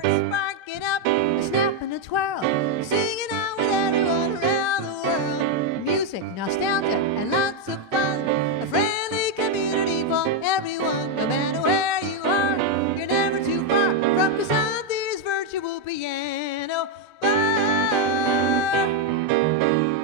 Spark it up, a snap and a twirl, singing out with everyone around the world. Music, nostalgia, and lots of fun. A friendly community for everyone, no matter where you are. You're never too far from Krisanti's virtual piano bar.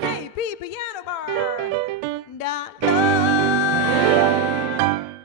kppianobar.com.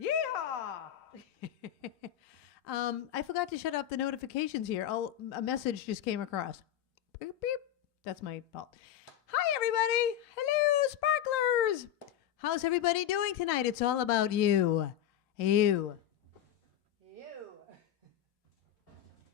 Yeehaw! I forgot to shut off the notifications here. A message just came across. Beep, beep. That's my fault. Hi, everybody. Hello, sparklers. How's everybody doing tonight? It's all about you. You.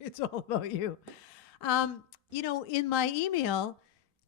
It's all about you. You know, in my email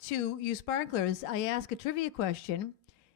to you sparklers, I ask a trivia question.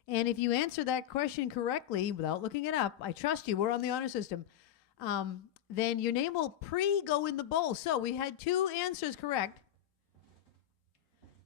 And if you answer that question correctly without looking it up, I trust you. We're on the honor system. Then your name will go in the bowl. So we had 2 answers correct.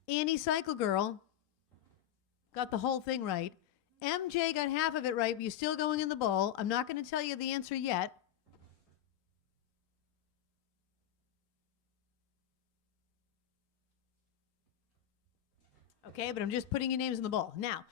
Annie Cycle Girl got the whole thing right. MJ got half of it right, but you're still going in the bowl. I'm not going to tell you the answer yet. Okay, but I'm just putting your names in the bowl. Now,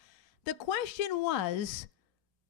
the question was,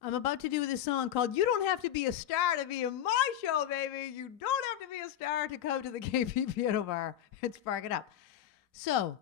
I'm about to do this song called You Don't Have to Be a Star to Be in My Show, baby. You don't have to be a star to come to the KP Piano Bar and spark it up. So,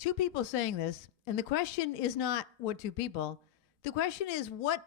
2 people saying this, and the question is not what 2 people. The question is what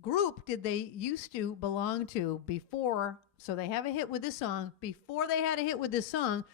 group did they used to belong to before, so they have a hit with this song, before they had a hit with this song,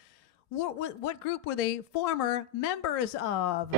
what group were they former members of?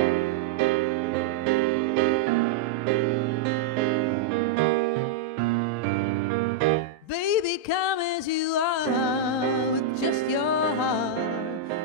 Baby, come as you are with just your heart,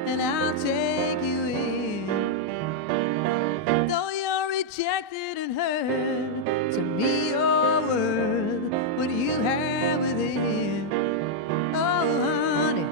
and I'll take you in. Though you're rejected and hurt, to me you're worth what you have within. Oh, honey,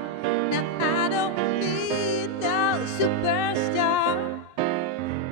now I don't need no superstar,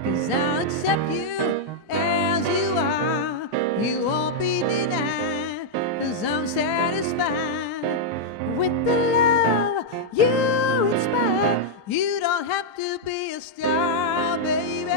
'cause I'll accept you as you are. You won't be denied, 'cause I'm satisfied with the love you inspire. You don't have to be a star, baby,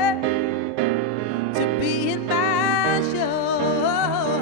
to be in my show,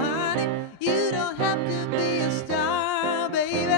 honey. You don't have to be a star, baby,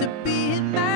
to be in my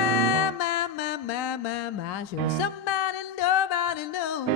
show. Somebody nobody knows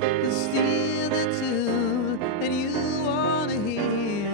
can steal the tune that you wanna hear.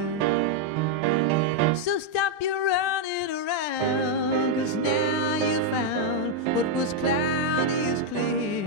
So stop your running around, 'cause now you found what was cloudy is clear.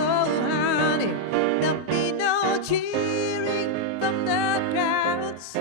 Oh, honey, there'll be no cheering from the crowds,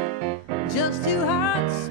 just 2 hearts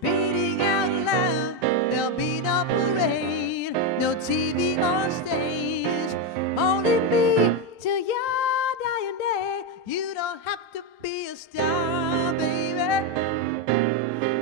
beating out loud. There'll be no parade, no TV or stage, only me till your dying day. You don't have to be a star, baby,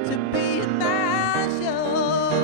to be in my show,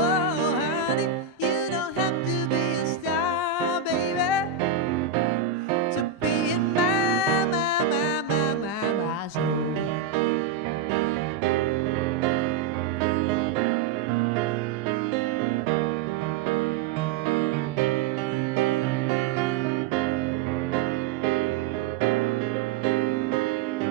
honey. You don't have to be a star, baby, to be in my show.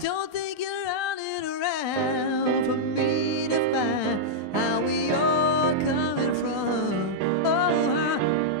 Don't think you're running around for me to find how we all coming from. Oh,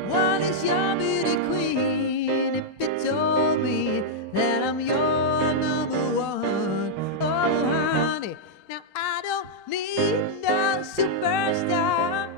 what is your beauty queen if it told me that I'm your number 1? Oh, honey, now I don't need no superstar,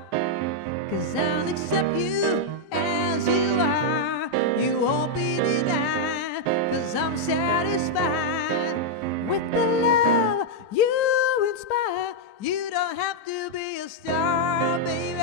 'cause I'll accept you as you are. You won't be denied, 'cause I'm satisfied with the love you inspire. You don't have to be a star, baby,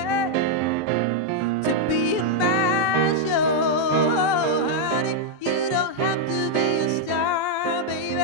to be in my show, honey. You don't have to be a star, baby,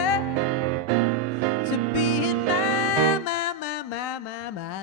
to be in my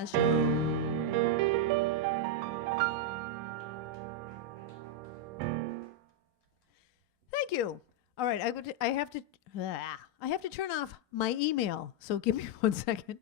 show. Thank you. All right, I have to turn off my email. So give me 1 second.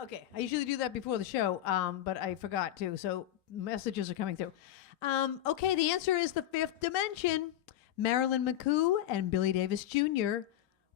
Okay, I usually do that before the show, but I forgot to, so messages are coming through. Okay, the answer is the fifth dimension. Marilyn McCoo and Billy Davis Jr.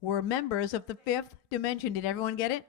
were members of the fifth dimension. Did everyone get it?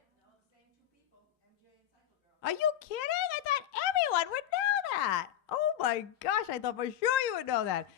Are you kidding? I thought everyone would know that. Oh my gosh, I thought for sure you would know that.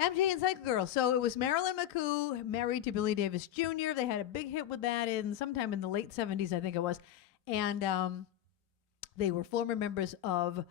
MJ and Cycle Girl. So it was Marilyn McCoo married to Billy Davis Jr. They had a big hit with that in sometime in the late 70s, I think it was. And they were former members of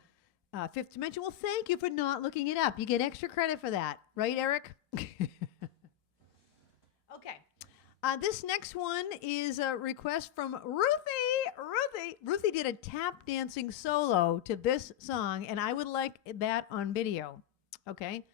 Fifth Dimension. Well, thank you for not looking it up. You get extra credit for that. Right, Eric? Okay. This next one is a request from Ruthie. Ruthie did a tap dancing solo to this song, and I would like that on video. Okay.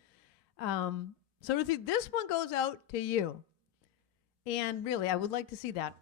So Ruthie, this one goes out to you. And really, I would like to see that.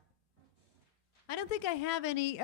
I don't think I have any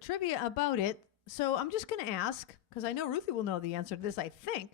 trivia about it, so I'm just going to ask, because I know Ruthie will know the answer to this, I think.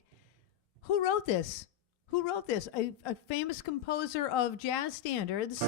Who wrote this? Who wrote this? A famous composer of jazz standards.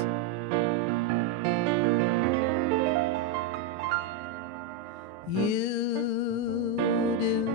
You do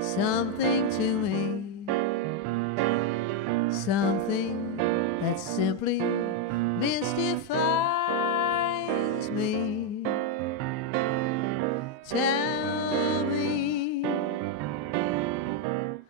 something to me, something that simply mystifies me. Tell me,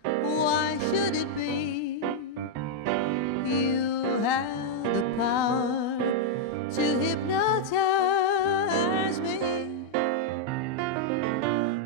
why should it be you have the power to hypnotize me?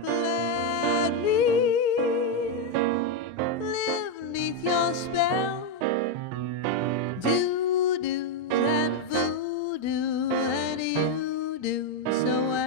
Let me live neath your spell. Do that voodoo that you do so well.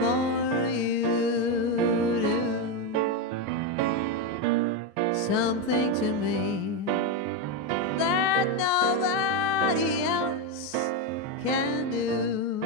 For you do something to me that nobody else can do.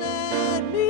Let me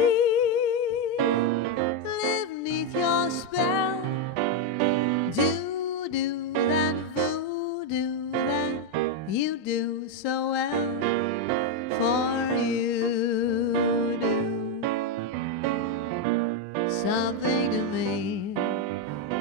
live neath your spell. Do that voodoo that you do so well. For you do something to me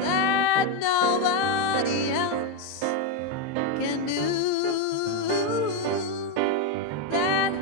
that nobody else can do. That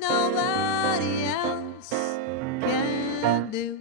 nobody else can do.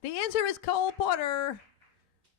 The answer is Cole Porter.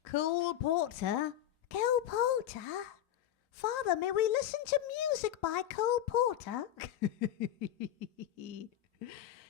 Cole Porter? Cole Porter? Father, may we listen to music by Cole Porter?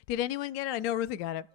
Did anyone get it? I know Ruthie got it.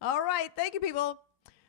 All right. Thank you, people.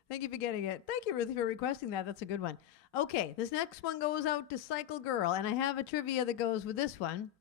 Thank you for getting it. Thank you, Ruthie, for requesting that. That's a good one. Okay. This next one goes out to Cycle Girl, and I have a trivia that goes with this one.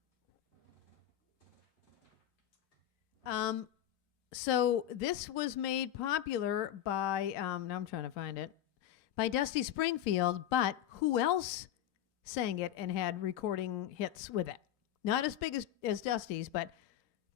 So this was made popular by, now I'm trying to find it, by Dusty Springfield, but who else sang it and had recording hits with it? Not as big as Dusty's, but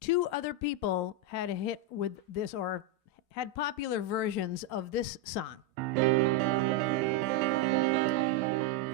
two other people had a hit with this or had popular versions of this song.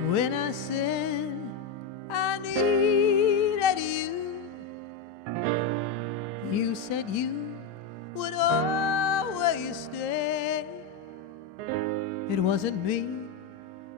When I said I needed you, you said you would always stay. It wasn't me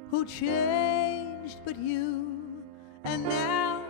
who changed, but you, and now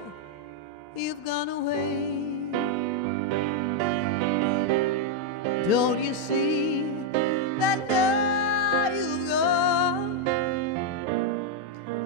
you've gone away. Don't you see that now you've gone,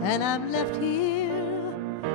and I'm left here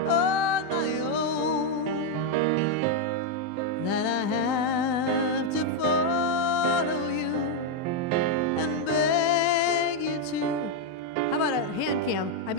on my own, that I have to follow you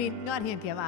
mean, not hand cam,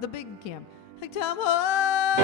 the big cam. Come home.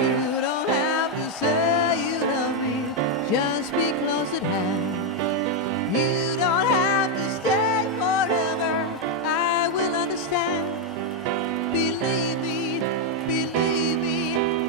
You don't have to say you love me. Just be close at hand. You don't have to stay forever. I will understand. Believe me,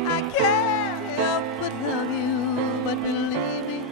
I can't help but love you. But believe me,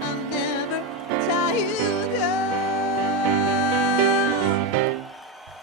I'll never tie you down.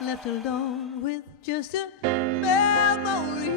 Left alone with just a memory.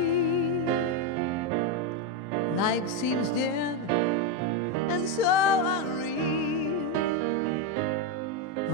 Life seems dead and so unreal.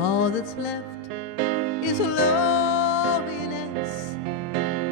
All that's left is loneliness.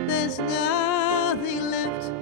There's nothing left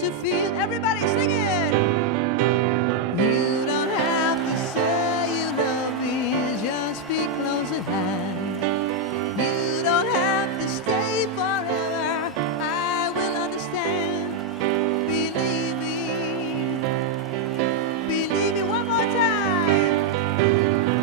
to feel. Everybody sing it! You don't have to say you love me. Just be close at hand. You don't have to stay forever. I will understand. Believe me one more time.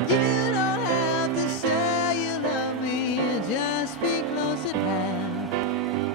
You don't have to say you love me. Just be close at hand.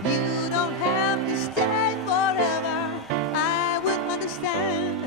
You don't have to stay forever. I will understand.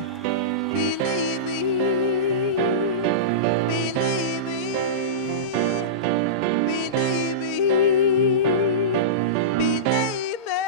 Believe me. Believe me. Believe me. Believe me.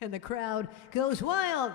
And the crowd goes wild.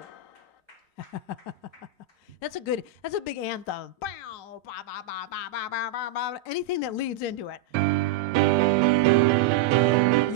That's a big anthem. Bow, ba, ba, ba, ba, ba, ba, ba, ba. Anything that leads into it.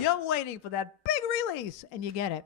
You're waiting for that big release, and you get it.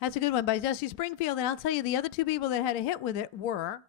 That's a good one by Dusty Springfield, and I'll tell you the other two people that had a hit with it were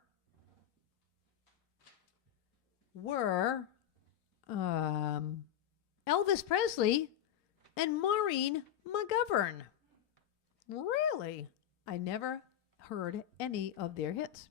Elvis Presley and Maureen McGovern. Really? I never heard any of their hits.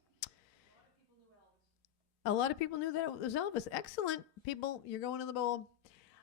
A lot of people knew that it was Elvis. Excellent. People, you're going in the bowl.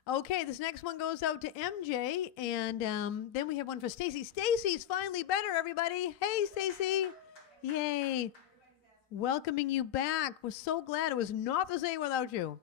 Okay, this next one goes out to MJ, and then we have one for Stacy. Stacy's finally better, everybody. Hey, Stacy. Yay. Welcoming you back. We're so glad. It was not the same without you.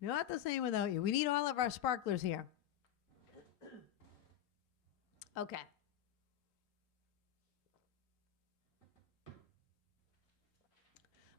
Not the same without you. We need all of our sparklers here. Okay.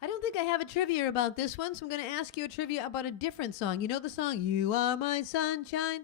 I don't think I have a trivia about this one, so I'm going to ask you a trivia about a different song. You know the song, You Are My Sunshine?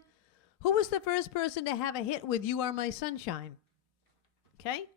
Who was the first person to have a hit with You Are My Sunshine? Okay?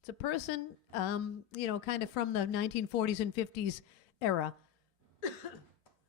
It's a person, kind of from the 1940s and 50s era.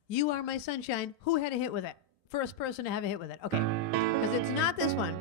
You Are My Sunshine. Who had a hit with it? First person to have a hit with it. Okay. Because it's not this one.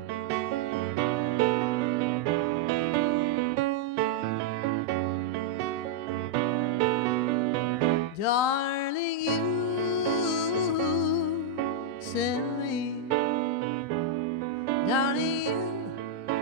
Darling, you send me. Darling, you,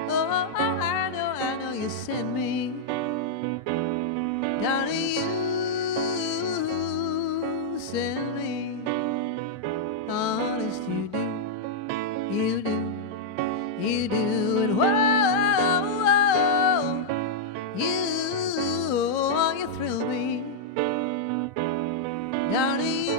oh, I know you send me. Darling, you send me. Honest, you do, you do, you do, and whoa, you thrill me. Darling, you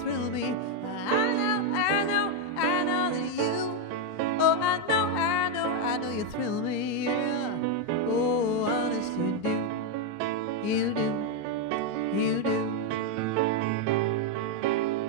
thrill me. I know that you, oh, I know you thrill me, yeah. Oh, honest, you do, you do, you do.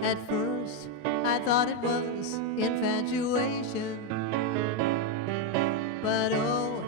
At first, I thought it was infatuation, but oh,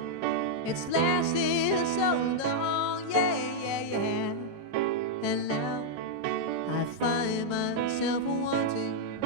it's lasted so long, yeah. And now I find myself wanting,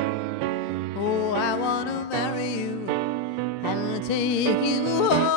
oh, I want to marry you and take you home.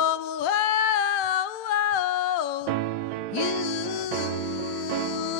Oh, you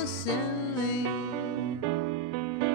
send me.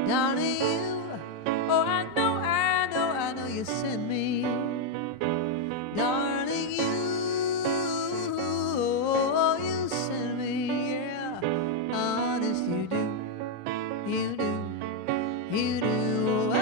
Darling, you, oh, I know you send me. Darling, you send me, yeah. Honest, you do, you do, you do. Oh,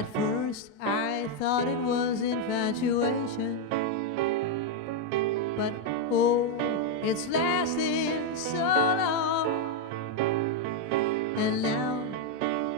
At first I thought it was infatuation, but oh, it's lasting so long. And now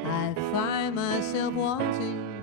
I find myself wanting,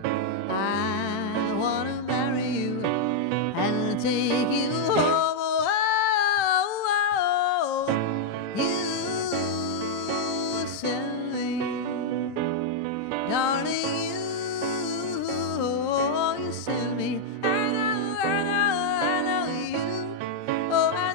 I want to marry you and take you home. You send me, darling, you send me. I know you. Oh, I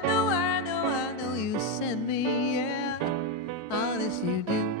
know you send me, yeah. Honest you do,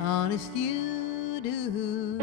honest you do.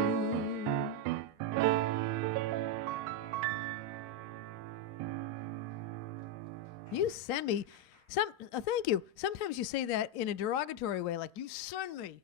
You send me. Thank you. Sometimes you say that in a derogatory way, like, you send me.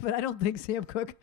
But I don't think Sam Cooke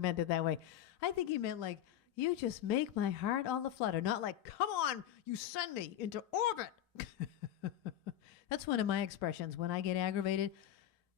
meant it that way. I think he meant like, you just make my heart all aflutter. Not like, come on, you send me into orbit. That's one of my expressions. When I get aggravated,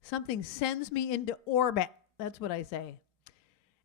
something sends me into orbit. That's what I say.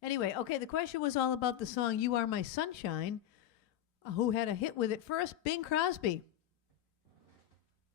Anyway, okay, the question was all about the song You Are My Sunshine. Who had a hit with it first? Bing Crosby.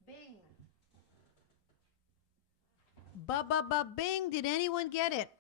Bing. Ba-ba-ba-bing. Did anyone get it?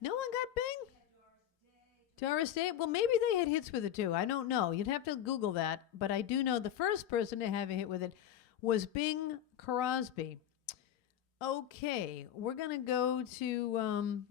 No one got Bing? Doris Day? Well, maybe they had hits with it too. I don't know. You'd have to Google that. But I do know the first person to have a hit with it was Bing Crosby. Okay, we're going to go to...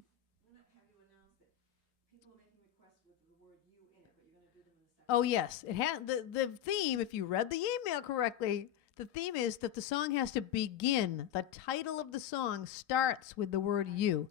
Oh, yes. It has the theme, if you read the email correctly, the theme is that the song has to begin. The title of the song starts with the word you.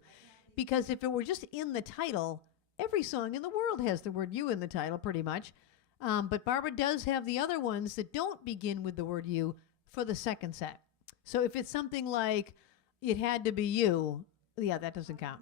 Because if it were just in the title, every song in the world has the word you in the title, pretty much. But Barbara does have the other ones that don't begin with the word you for the second set. So if it's something like, it had to be you, yeah, that doesn't count.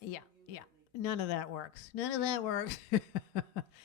Yeah. None of that works.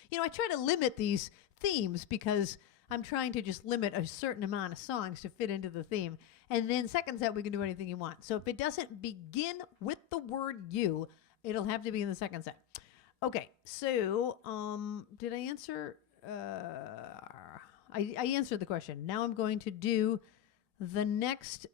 You know, I try to limit these themes because I'm trying to just limit a certain amount of songs to fit into the theme. And then second set, we can do anything you want. So if it doesn't begin with the word you, it'll have to be in the second set. Okay, so did I answer? I answered the question. Now I'm going to do the next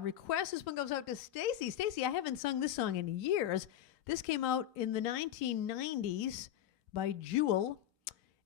request. This one goes out to Stacy. Stacy, I haven't sung this song in years. This came out in the 1990s by Jewel.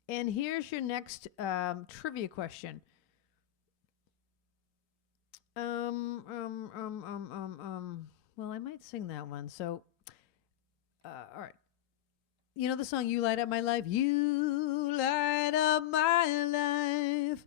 And here's your next trivia question. Well, I might sing that one. So, all right. You know the song You Light Up My Life? You light up my life.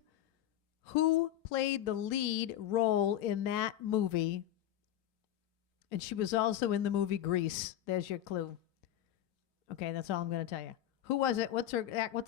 Who played the lead role in that movie? And she was also in the movie Grease. There's your clue. Okay, that's all I'm going to tell you. Who was it? What's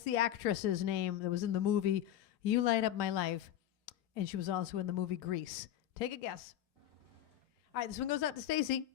the actress's name that was in the movie You Light Up My Life? And she was also in the movie Grease. Take a guess. All right, this one goes out to Stacy.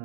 I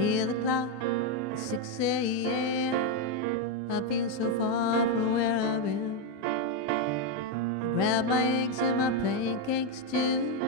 hear the clock at 6 a.m. I feel so far from where I've been. I grab my eggs and my pancakes too.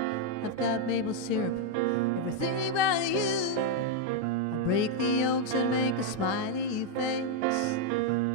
I've got maple syrup, everything but you. I break the yolks and make a smiley face.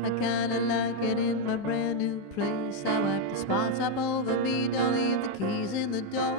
I kinda like it in my brand new place. I wipe the spots up over me, don't leave the keys in the door.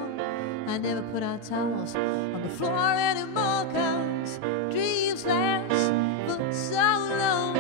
I never put our towels on the floor anymore, 'cause dreams last for so long.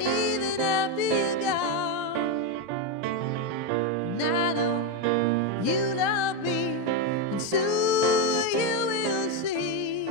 Even after you're gone, and I know you love me, and soon you will see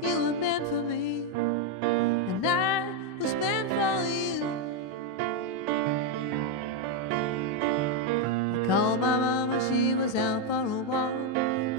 you were meant for me, and I was meant for you. I called my mama, she was out for a walk,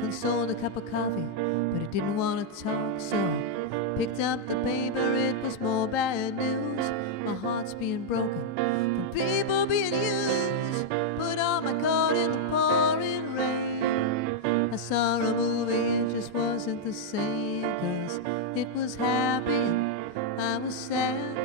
consoled a cup of coffee, but I didn't want to talk, so I picked up the paper. It was more bad news. My heart's being broken from people being used. Put on my coat in the pouring rain. I saw a movie, it just wasn't the same, 'cause it was happy and I was sad.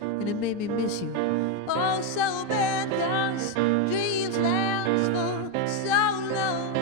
And and it made me miss you. Oh, so bad, 'cause dreams last for so long,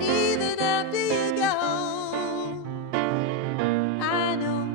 even after you go. I know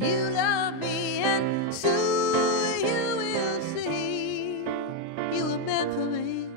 you love me, and soon you will see you were meant for me,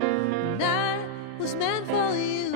and I was meant for you.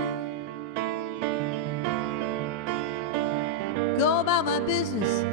Go about my business,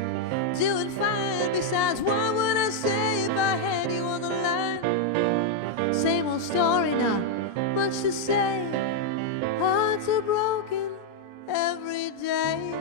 doing fine. Besides, what would I say if I had you on the line? Same old story, not much to say. Hearts are broken every day.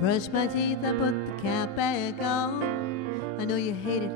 Brush my teeth, I put the cap back on. I know you hate it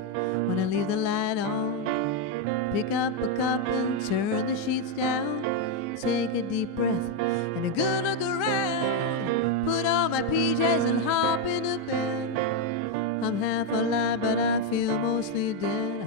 when I leave the light on. Pick up a cup and turn the sheets down. Take a deep breath and a good look around. Put on my PJs and hop into bed. I'm half alive, but I feel mostly dead.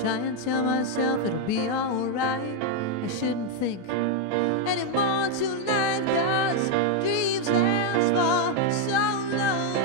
Try and tell myself it'll be alright. I shouldn't think anymore tonight, 'cause dreams last for so long,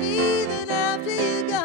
even after you go.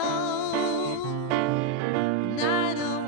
And I know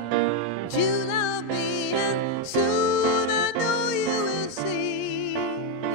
you love me, and soon I know you will see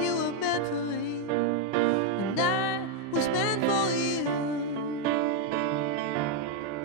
you were meant for me, and I was meant for you.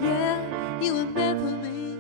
Yeah, you were meant for me,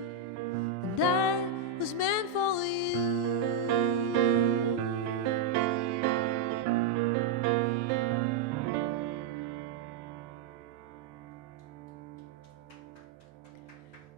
and I was meant for you.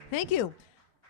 Thank you.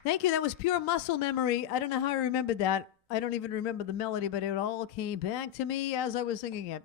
Thank you. That was pure muscle memory. I don't know how I remembered that. I don't even remember the melody, but it all came back to me as I was singing it.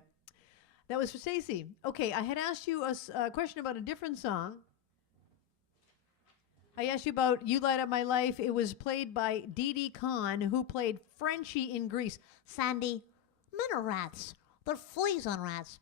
That was for Stacey. Okay, I had asked you a question about a different song. I asked you about You Light Up My Life. It was played by Dee Dee Khan, who played Frenchie in Grease. Sandy, men are rats. They're fleas on rats.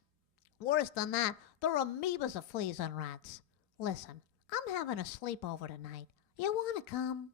Worse than that, they're amoebas of fleas on rats. Listen, I'm having a sleepover tonight. You want to come?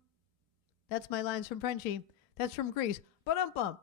That's my lines from Frenchie. That's from Grease. Ba-dum-bum.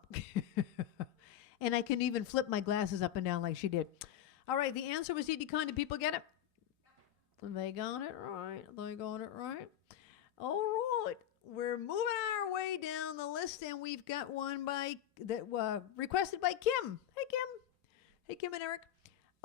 And I can even flip my glasses up and down like she did. All right, the answer was Dee Dee Khan. Did people get it? They got it right. They got it right. All right. We're moving our way down the list, and we've got one requested by Kim. Hey, Kim. Hey, Kim and Eric.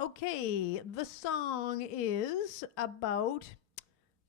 Okay, the song is about,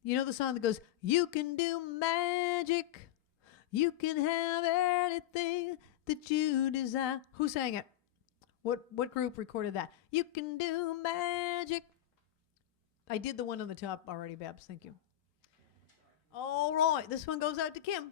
you know the song that goes, you can do magic, you can have anything that you desire. Who sang it? What group recorded that? You can do magic. I did the one on the top already, Babs. Thank you. All right, this one goes out to Kim.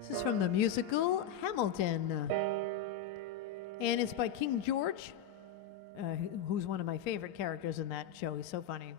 This is from the musical Hamilton. And it's by King George, who's one of my favorite characters in that show. He's so funny.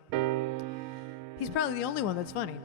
He's probably the only one that's funny.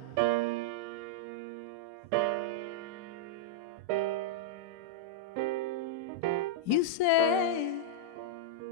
You say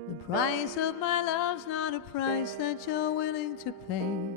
the price of my love's not a price that you're willing to pay.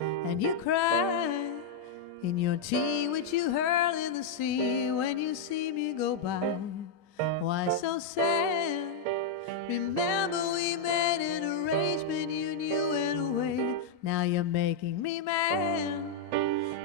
And you cry in your tea, which you hurl in the sea when you see me go by. Why so sad? Remember we made an arrangement, you knew went away. Now you're making me mad.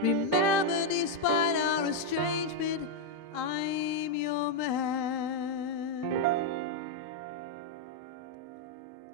Remember, despite our estrangement, I'm your man.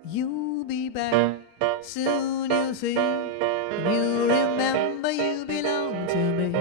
You'll be back, soon you'll see. You remember you belong to me.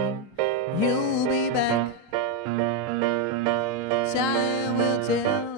You'll be back, time will tell.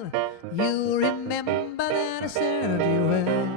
You remember that I served you well.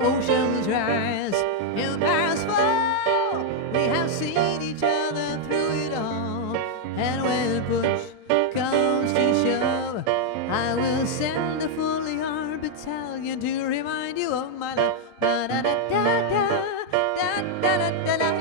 Oceans rise, empires fall. We have seen each other through it all. And when push comes to shove, I will send a fully armed battalion to remind you of my love. Ba-da-da-da-da, da-da-da-da-da,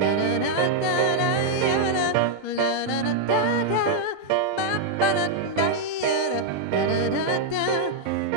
da-da-da-da-da,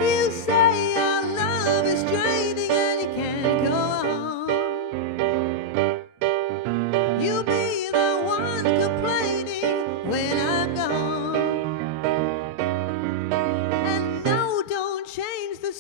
you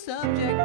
subject,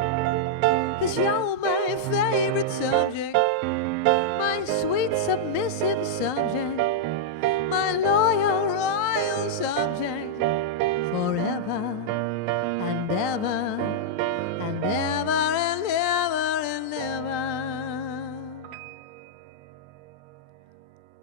'cause you're my favorite subject, my sweet submissive subject, my loyal royal subject, forever and ever and ever and ever and ever.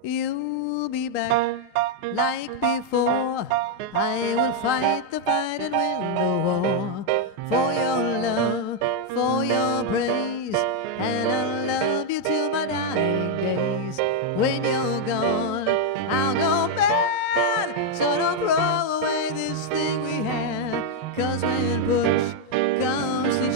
You'll be back like before. I will fight the fight and win the war for your love, for your praise, and I'll love you till my dying days. When you're gone, I'll go mad, so don't throw away this thing we had, 'cause when push comes to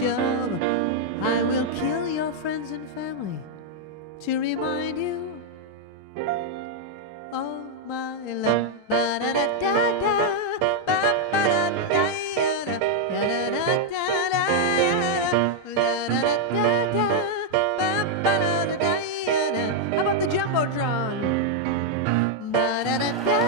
shove, I will kill your friends and family to remind you of my love. Ba-da-da-da-da, ba-ba-da-da-da-da, da-da-da-da-da, da-da-da-da-da, ba-ba-da-da-da-da. How about the Jumbotron? Ba-da-da-da-da,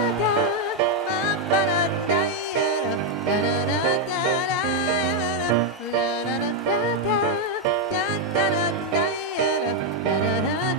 ba-ba-da-da-da, da-da-da-da-da, da-da-da-da-da, da-da-da-da-da, da-da-da-da-da.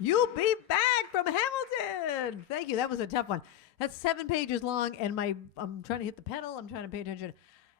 You'll be back from Hamilton. Thank you. That was a tough one. That's 7 pages long, and I'm trying to hit the pedal. I'm trying to pay attention,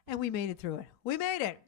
and we made it through it. We made it.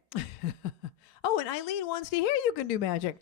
Oh, and Eileen wants to hear You Can Do Magic.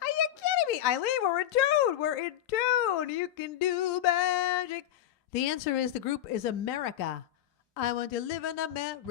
Are you kidding me? Eileen, we're in tune. We're in tune. You can do magic. The answer is the group is America. I want to live in America.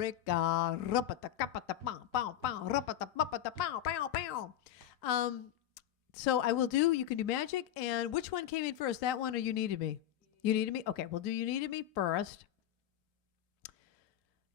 So I will do You Can Do Magic. And which one came in first, that one or You Needed Me? You Needed Me? Okay, we'll do You Needed Me first.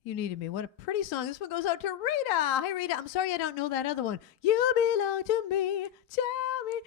You Needed Me. What a pretty song. This one goes out to Rita. Hi, Rita. I'm sorry I don't know that other one. You belong to me. Tell me,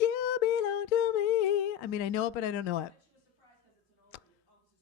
you belong to me. I mean, I know it, but I don't know it.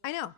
I know.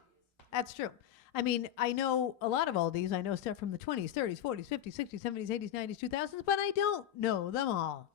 That's true. I mean, I know a lot of oldies. I know stuff from the 20s, 30s, 40s, 50s, 60s, 70s, 80s, 90s, 2000s, but I don't know them all.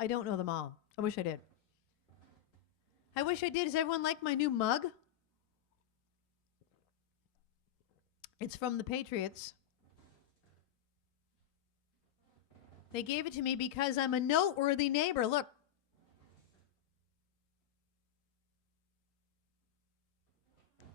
I don't know them all. I wish I did. I wish I did. Does everyone like my new mug? It's from the Patriots. They gave it to me because I'm a noteworthy neighbor. Look.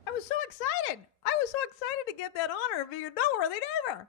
I was so excited. I was so excited to get that honor of being a noteworthy neighbor.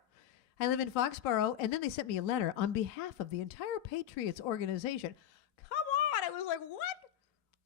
I live in Foxborough, and then they sent me a letter on behalf of the entire Patriots organization. Come on. I was like, what?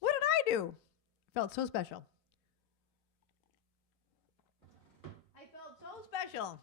What did I do? Felt so special. I felt so special.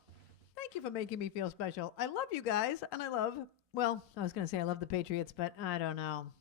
Thank you for making me feel special. I love you guys, and I love the Patriots, but I don't know.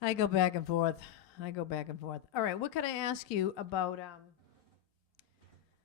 I go back and forth. All right, what could I ask you about?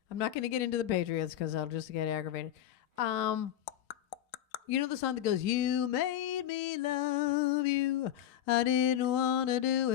I'm not going to get into the Patriots because I'll just get aggravated. You know the song that goes, "You made me love you. I didn't want to do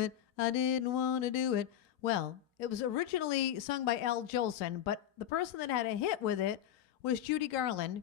it. Well, it was originally sung by Al Jolson, but the person that had a hit with it was Judy Garland,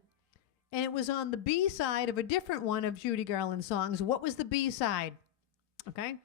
and it was on the B-side of a different one of Judy Garland's songs. What was the B-side? Okay?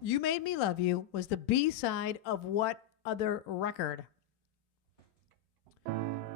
You Made Me Love You was the B-side of what other record?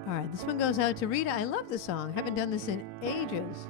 All right, this one goes out to Rita. I love this song. Haven't done this in ages.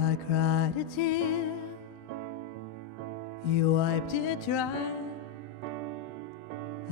I cried a tear, you wiped it dry.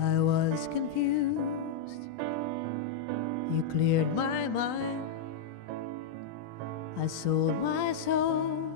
I was confused, you cleared my mind. I sold my soul,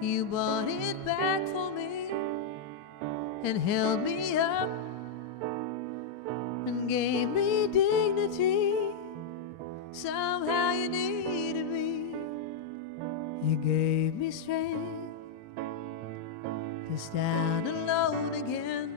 you bought it back for me and held me up and gave me dignity. Somehow you needed me, you gave me strength to stand alone again,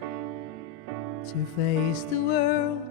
to face the world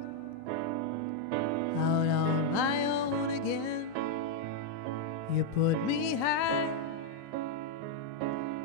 out on my own again. You put me high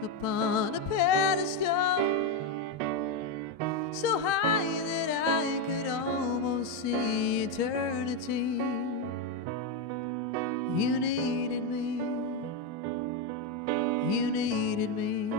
upon a pedestal, so high that I could almost see you eternity. You needed me. You needed me.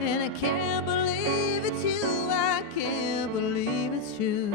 And I can't believe it's you. I can't believe it's true.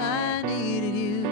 I needed you,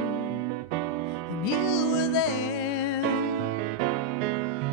and you were there.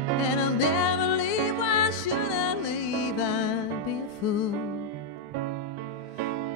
And I'll never leave. Why should I leave? I'd be a fool.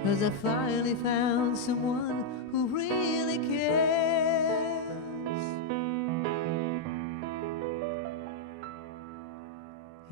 'Cause I finally found someone who really cares.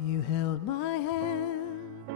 You held my hand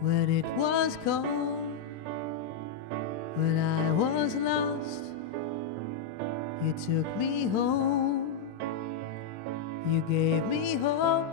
when it was cold. When I was lost, you took me home. You gave me hope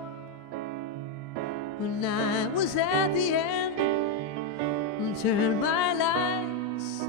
when I was at the end, and turned my lights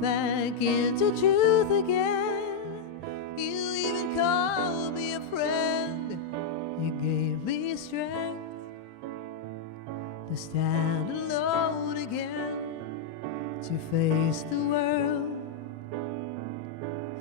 back into truth again. You even called me a friend. You gave me strength to stand alone again, to face the world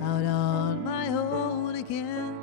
out on my own again.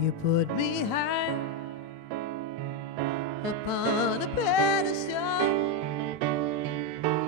You put me high upon a pedestal,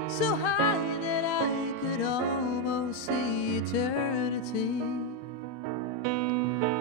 so high that I could almost see eternity.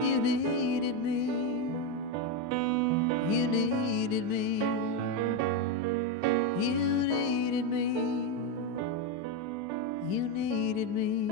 You needed me. You needed me. You needed me. You needed me.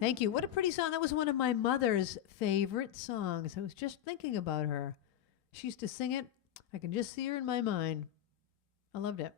Thank you. What a pretty song. That was one of my mother's favorite songs. I was just thinking about her. She used to sing it. I can just see her in my mind. I loved it.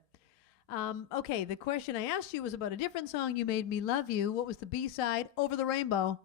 Okay, the question I asked you was about a different song, You Made Me Love You. What was the B-side? Over the Rainbow.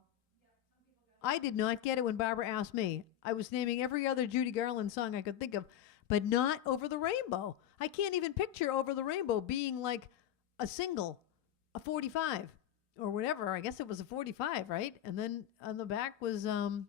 I did not get it when Barbara asked me. I was naming every other Judy Garland song I could think of, but not Over the Rainbow. I can't even picture Over the Rainbow being like a single, a 45 or whatever. I guess it was a 45, right? And then on the back was, or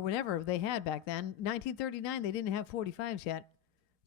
whatever they had back then. 1939, they didn't have 45s yet.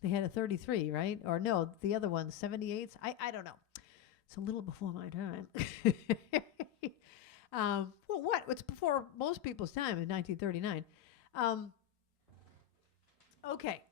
They had a 33, right? Or no, the other one, 78s. I don't know. It's a little before my time. Well, what? It's before most people's time in 1939. Okay.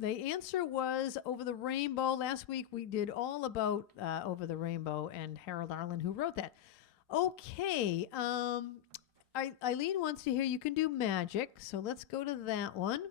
The answer was Over the Rainbow. Last week we did all about Over the Rainbow and Harold Arlen, who wrote that. Okay. Eileen wants to hear You Can Do Magic, so let's go to that one.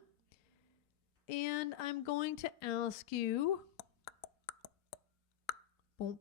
And I'm going to ask you. You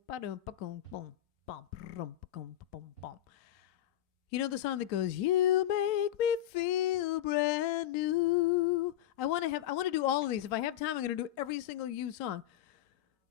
know the song that goes, You Make Me Feel Brand New. I want to do all of these. If I have time, I'm going to do every single You song.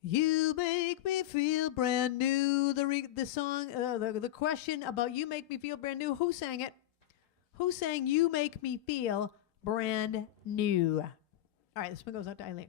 You make me feel brand new. The song, the question about You Make Me Feel Brand New. Who sang it? Who sang You Make Me Feel Brand New? All right, this one goes out to Eileen.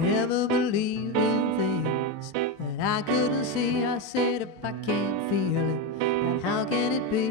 Never believed in things that I couldn't see. I said if I can't feel it, then how can it be?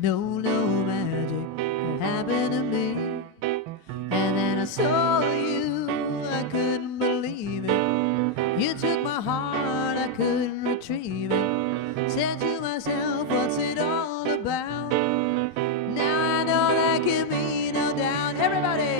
No magic could happen to me. And then I saw you, I couldn't believe it. You took my heart, I couldn't retrieve it. Said to myself, what's it all about? Now I know that can be no doubt. Everybody,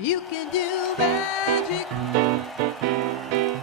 you can do magic.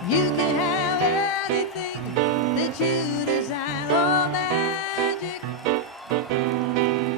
You can have anything that you desire. Oh, magic.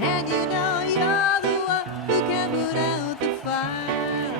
And you know you're the one who can put out the fire.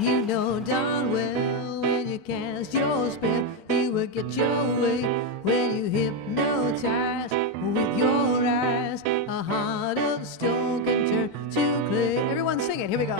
You know darn well when you cast your spell, you will get your way. When you hypnotize with your eyes, a heart of stone can turn to clay. Everyone sing it. Here we go.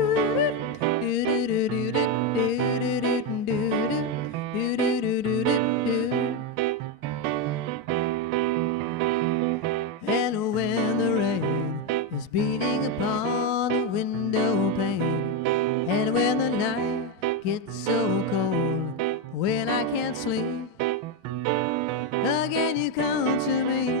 It's so cold when I can't sleep. Again you come to me.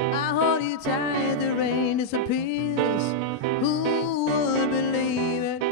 I hold you tight, the rain disappears. Who would believe it?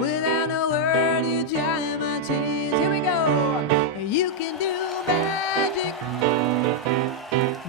Without a word you dry my tears. Here we go. You can do magic.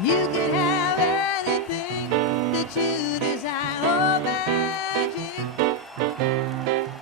You can have anything that you desire. Oh, magic.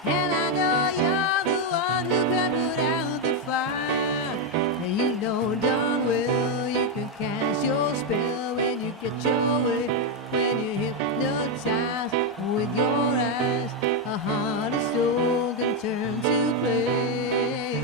And I know you're the one who can put out the fire. And you know darn well you can cast your spell when you get your way. When you hypnotize with your eyes, a heart and soul can turn to clay.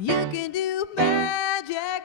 You can do magic.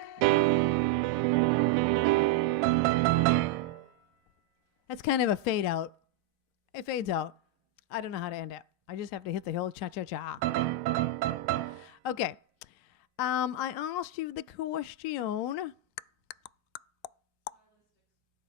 That's kind of a fade out. It fades out. I don't know how to end it. I just have to hit the whole cha-cha-cha. Okay. I asked you the question.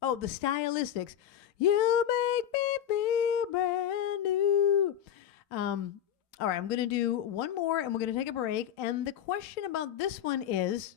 Oh, the stylistics. You make me feel brand new. All right, I'm going to do one more, and we're going to take a break. And the question about this one is,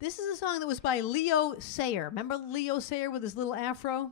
this is a song that was by Leo Sayer. Remember Leo Sayer with his little afro?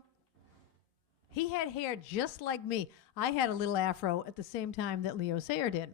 He had hair just like me. I had a little afro at the same time that Leo Sayer did.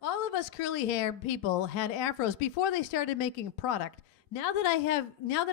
All of us curly hair people had afros before they started making product. Now that I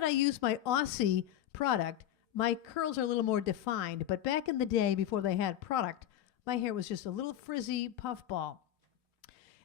use my Aussie product, my curls are a little more defined. But back in the day, before they had product, my hair was just a little frizzy puffball.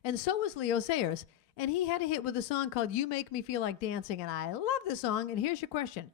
And so was Leo Sayers. And he had a hit with a song called You Make Me Feel Like Dancing. And I love this song. And here's your question.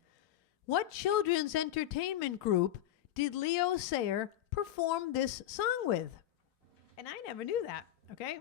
What children's entertainment group did Leo Sayer perform this song with? And I never knew that. Okay?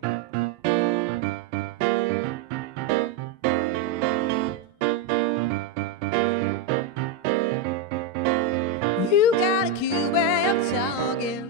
You got a cute way of talking.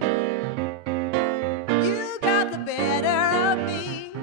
You got the better of me.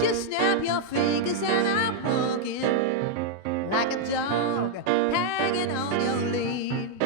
Just snap your fingers and I'm walking like a dog hanging on your lead.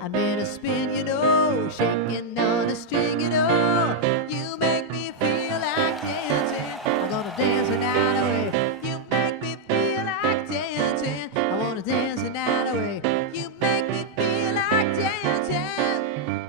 I'm in a spin, you know, shaking on a string, you know. You make me feel like dancing. I'm gonna dance the night away. You make me feel like dancing. I wanna dance the night away. You make me feel like dancing.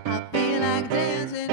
I feel like dancing,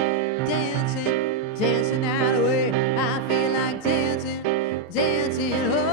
dancing, dance the night away. I feel like dancing, dancing. Oh,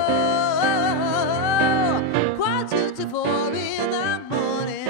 quarter to 4 in the morning.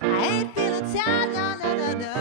I ain't feeling tired, no, no, no, no.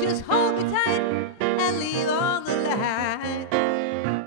Just hold me tight and leave on the light,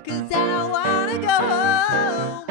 'cause I don't wanna go home.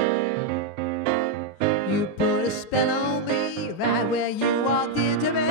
You put a spell on me right where you walked into me.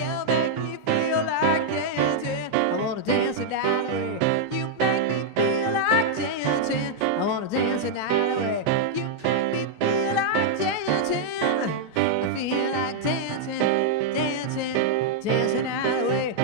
You make me feel like dancing. I wanna dance the night away. You make me feel like dancing. I wanna dance the night away. You make me feel like dancing. I feel like dancing, dancing, dancing night away. I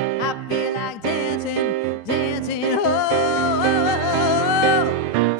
feel like dancing, dancing. Oh, oh, oh, oh.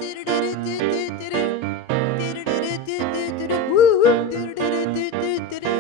Do-do-do-do-do-do-do. Do-do-do-do-do-do-do. Woo-hoo. Do-do-do-do-do-do.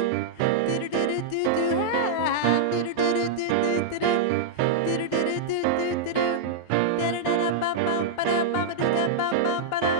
Do-do-do-do-do-do. Ah. Do-do-do-do-do-do-do. Do-do-do-do-do-do-do. Da-da-da-da-bum-bum-ba-da-bum-ba-da-bum-ba-da.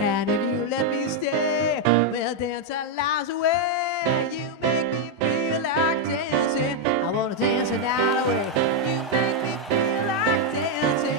And if you let me stay, we'll dance our lives away. You make me feel like dancing. I wanna dance the night away. You make me feel like dancing.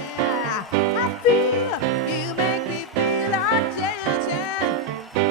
I feel you make me feel like dancing.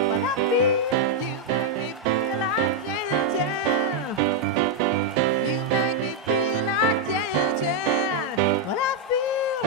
What I feel, you make me feel like dancing. You make me feel like dancing. What I feel.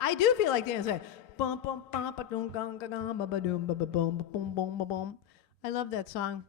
I do feel like dancing. Bum, bum, bum, ba-dum, gum, gum, gum, ba-ba-dum, ba-ba-bum, ba-bum, bum, ba-bum. I love that song.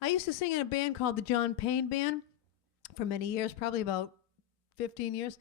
I used to sing in a band called the John Payne Band for many years, probably about 15 years.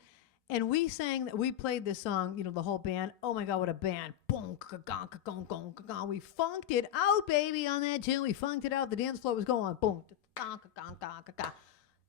And we played this song, the whole band. Oh my God, what a band. Boom, ka-gong, ka-gong, gong, ka-gong. We funked it out, baby, on that tune. We funked it out. The dance floor was going boom, ka-gong, ka-gong, ka-gong.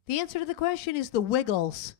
The answer to the question is the Wiggles.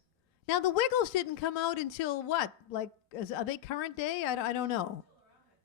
Now, the Wiggles didn't come out until what? Are they current day? I don't know.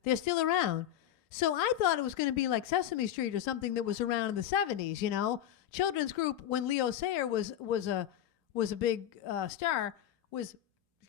They're still around. So I thought it was going to be like Sesame Street or something that was around in the 70s, Children's group, when Leo Sayer was a big star, was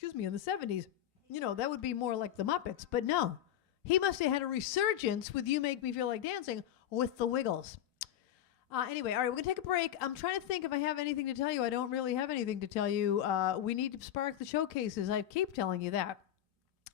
in the 70s. That would be more like the Muppets. But no, he must have had a resurgence with You Make Me Feel Like Dancing with the Wiggles. Anyway, all right, we're going to take a break. I'm trying to think if I have anything to tell you. I don't really have anything to tell you. We need to spark the showcases. I keep telling you that.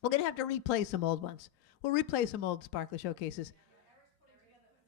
We're going to have to replay some old ones. We'll replay some old Spark the Showcases.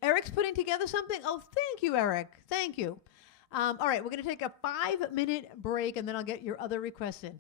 Eric's putting together something? Oh, thank you, Eric. Thank you. All right, we're going to take a 5-minute break, and then I'll get your other requests in.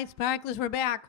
right, sparklers, we're back.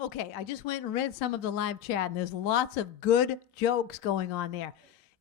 Okay, I just went and read some of the live chat, and there's lots of good jokes going on there.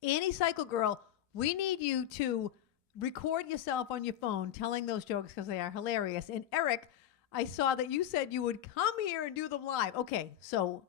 Annie Cycle Girl, we need you to record yourself on your phone telling those jokes because they are hilarious. And Eric, I saw that you said you would come here and do them live. Okay, so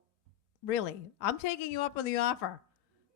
really, I'm taking you up on the offer.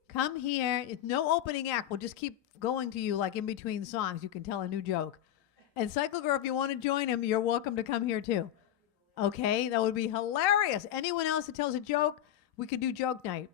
Come here. It's no opening act. We'll just keep going to you like in between songs. You can tell a new joke. And Cycle Girl, if you want to join him, you're welcome to come here too. Okay, that would be hilarious. Anyone else that tells a joke, we could do joke night.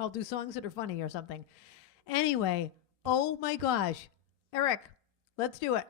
I'll do songs that are funny or something. Anyway, oh my gosh. Eric, let's do it.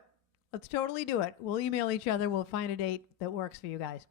Let's totally do it. We'll email each other. We'll find a date that works for you guys.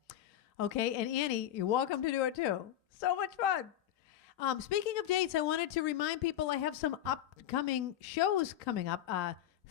Okay, and Annie, you're welcome to do it too. So much fun. Speaking of dates, I wanted to remind people I have some upcoming shows coming up.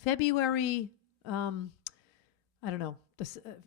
February, I don't know, the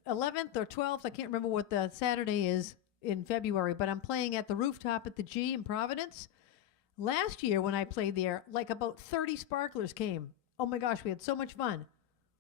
11th or 12th. I can't remember what the Saturday is in February, but I'm playing at the Rooftop at the G in Providence. Last year when I played there, like about 30 sparklers came. Oh my gosh, we had so much fun.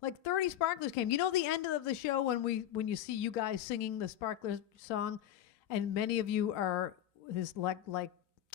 Like 30 sparklers came. You know the end of the show when you see you guys singing the sparkler song, and many of you are there's like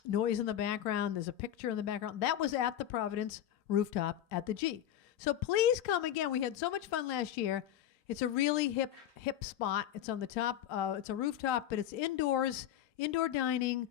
noise in the background. There's a picture in the background. That was at the Providence Rooftop at the G. So please come again. We had so much fun last year. It's a really hip spot. It's on the top. It's a rooftop, but it's indoors, indoor dining,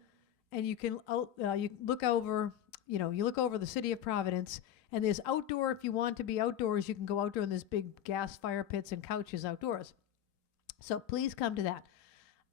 and you can you look over. You look over the city of Providence, and there's outdoor. If you want to be outdoors, you can go outdoor in this big gas fire pits and couches outdoors. So please come to that.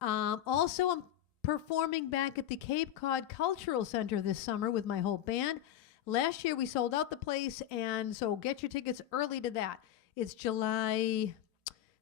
Also, I'm performing back at the Cape Cod Cultural Center this summer with my whole band. Last year we sold out the place, and so get your tickets early to that. It's July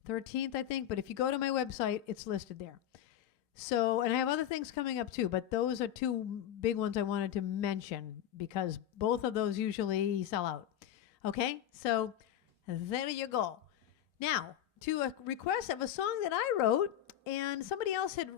13th, I think, but if you go to my website, it's listed there. So, and I have other things coming up too, but those are two big ones I wanted to mention because both of those usually sell out. Okay, so there you go. Now, to a request of a song that I wrote, and somebody else had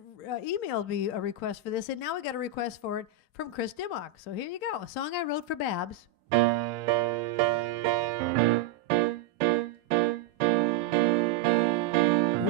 emailed me a request for this, and now we got a request for it from Chris Dimmock. So here you go, a song I wrote for Babs.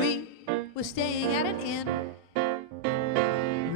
We were staying at an inn,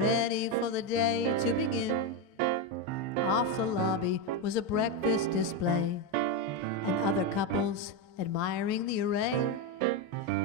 ready for the day to begin. Off the lobby was a breakfast display, and other couples admiring the array.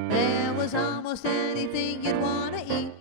There was almost anything you'd want to eat,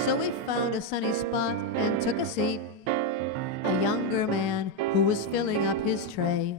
so we found a sunny spot and took a seat. A younger man who was filling up his tray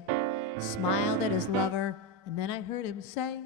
smiled at his lover, and then I heard him say,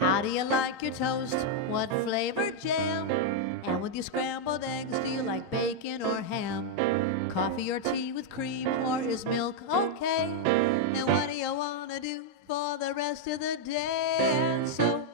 "How do you like your toast? What flavor jam? And with your scrambled eggs, do you like bacon or ham? Coffee or tea with cream, or is milk okay? And what do you want to do for the rest of the day?" And so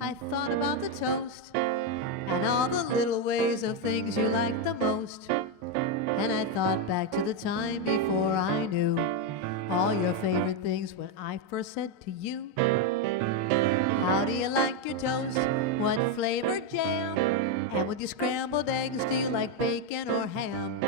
I thought about the toast and all the little ways of things you like the most. And I thought back to the time before I knew all your favorite things when I first said to you, "How do you like your toast? What flavor jam? And with your scrambled eggs, do you like bacon or ham?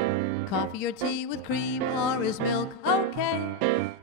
Coffee or tea with cream, or is milk okay?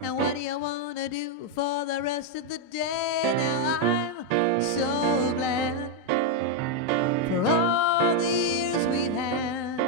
And what do you want to do for the rest of the day?" Now I'm so glad for all the years we've had,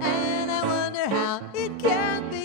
and I wonder how it can be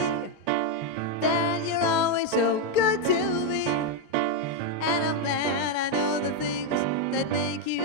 that you're always so good to me. And I'm glad I know the things that make you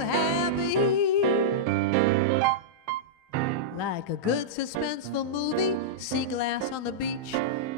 happy. Like a good suspenseful movie, sea glass on the beach,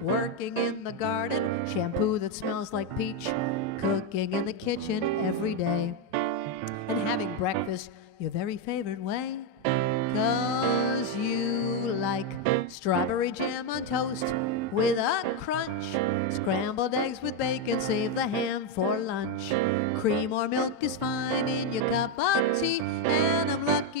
working in the garden, shampoo that smells like peach, cooking in the kitchen every day, and having breakfast your very favorite way. 'Cause you like strawberry jam on toast with a crunch, scrambled eggs with bacon, save the ham for lunch. Cream or milk is fine in your cup of tea, and I'm lucky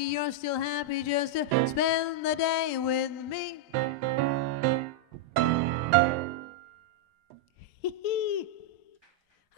you're still happy just to spend the day with me. How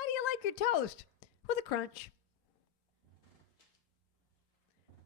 do you like your toast? With a crunch.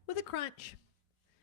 With a crunch.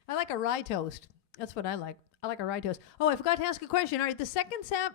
I like a rye toast. That's what I like. I like a rye toast. Oh, I forgot to ask a question. All right, the second set,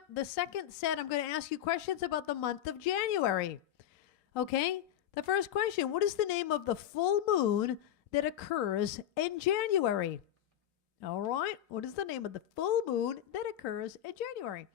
I'm going to ask you questions about the month of January. Okay? The first question, what is the name of the full moon that occurs in January? All right, what is the name of the full moon that occurs in January?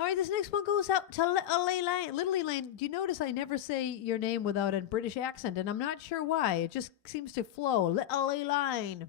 All right, this next one goes out to Little Elaine. Little Elaine, do you notice I never say your name without a British accent? And I'm not sure why. It just seems to flow. Little Elaine.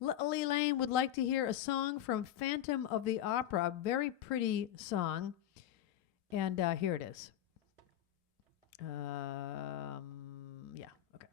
Little Elaine would like to hear a song from Phantom of the Opera. A very pretty song. And here it is. Yeah, okay.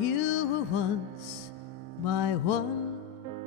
You were once my one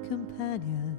companion.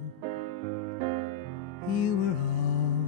You were all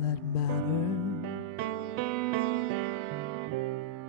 that mattered.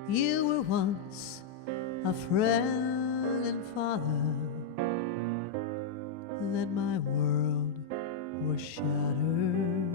You were once a friend and father. Then my world was shattered.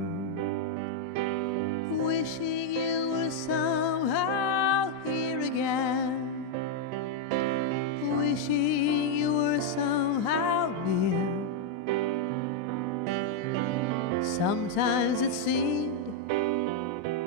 Wishing you were somehow here again. Wishing you were somehow near. Sometimes it seemed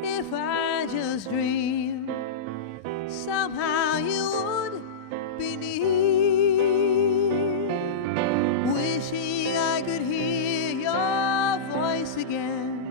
if I just dreamed, somehow you would be near. Wishing I could hear your voice again,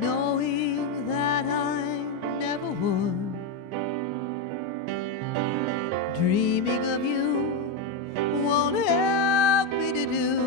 knowing that I never would. Dreaming of you won't help me to do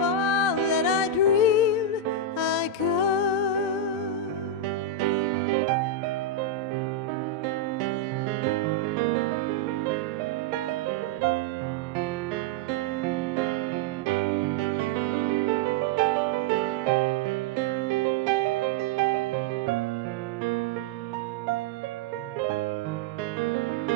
all that I dreamed I could.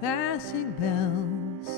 Passing bells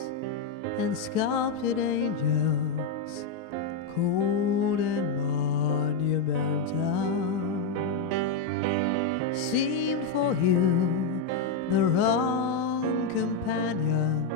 and sculpted angels, cold and monumental, seemed for you the wrong companion.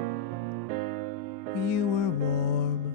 You were warm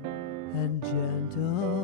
and gentle.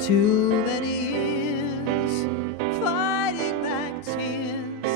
Too many years fighting back tears.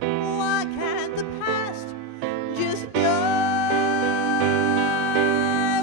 Why can't the past just die?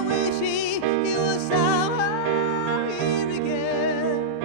Wishing you were somehow here again,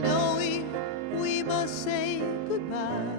knowing we must say goodbye.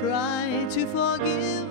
Try to forgive,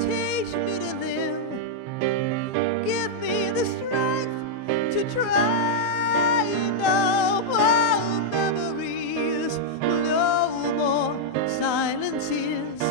teach me to live. Give me the strength to try. No more memories, no more silent tears,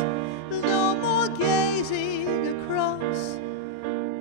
no more gazing across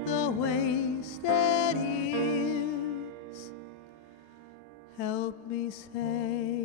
the wasted years. Help me say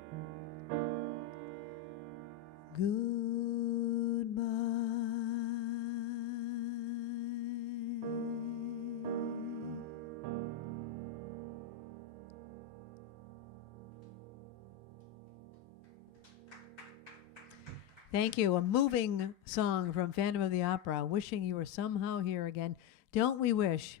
Thank you. A moving song from Phantom of the Opera, Wishing You Were Somehow Here Again. Don't we wish?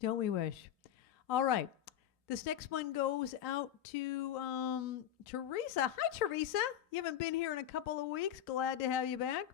Don't we wish? All right. This next one goes out to Teresa. Hi, Teresa. You haven't been here in a couple of weeks. Glad to have you back.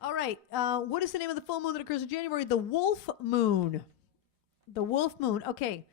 All right. What is the name of the full moon that occurs in January? The Wolf Moon. The Wolf Moon. Okay.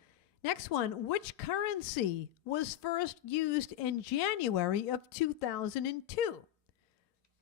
Next one. Which currency was first used in January of 2002?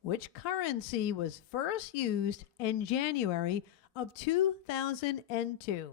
Which currency was first used in January of 2002?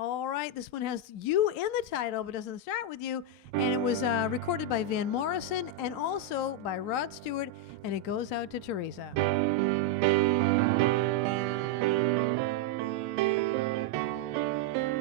All right, this one has you in the title, but doesn't start with you. And it was recorded by Van Morrison and also by Rod Stewart, and it goes out to Teresa.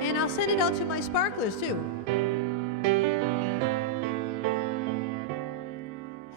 And I'll send it out to my sparklers, too.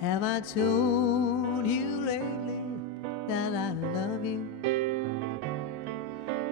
Have I told you lately that I love you?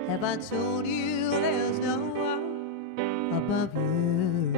Have I told you there's no one above you?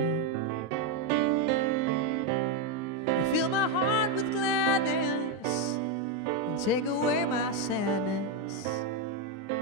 You fill my heart with gladness and take away my sadness.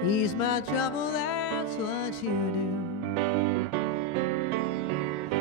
Ease my trouble, that's what you do.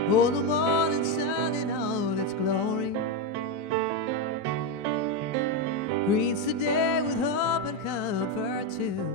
Oh, the morning sun in all its glory greets the day with hope and comfort too.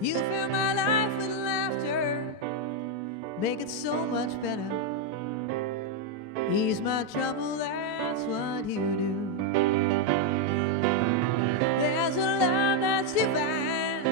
You fill my life with laughter, make it so much better. Ease my trouble, that's what you do. There's a love that's divine,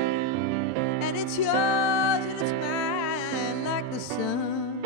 and it's yours and it's mine like the sun.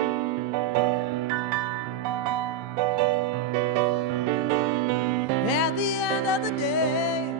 At the end of the day,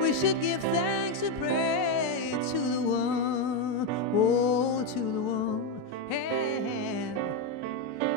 we should give thanks and pray to the one, oh, to the one. Hey,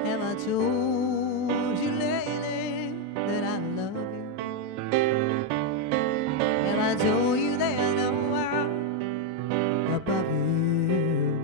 have I told you lately that I love you? Have I told you there's no one above you?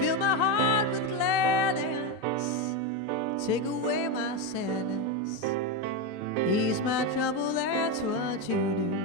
Fill my heart with gladness, take away my sadness. Ease my trouble, that's what you do.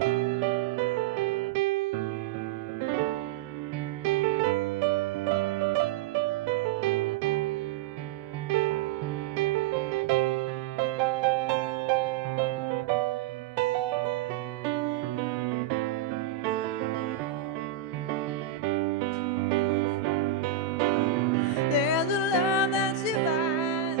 There's a love that's divine,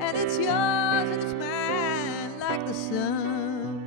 and it's yours and it's mine like the sun.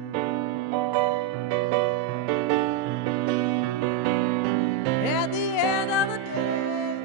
At the end of the day,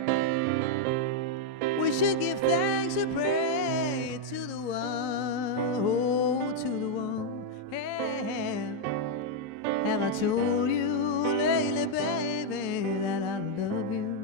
we should give thanks and pray to the one, oh, to the one. Hey, have I told you lately, baby, that I love you?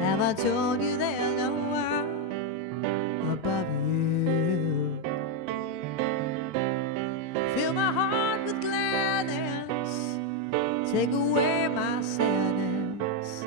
Have I told you there's no one above you? Fill my heart with gladness, take away my sadness.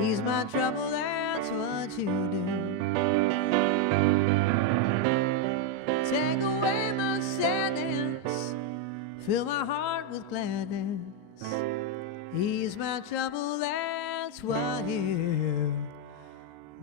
Ease my trouble, that's what you do. Take away my sadness, fill my heart with gladness. Ease my trouble, that's what you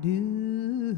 do.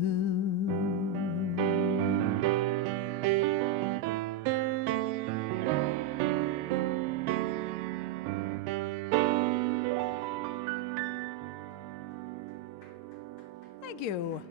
Thank you.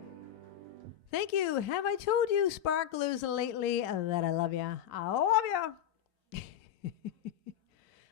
Thank you. Have I told you, sparklers, lately that I love you? I love you.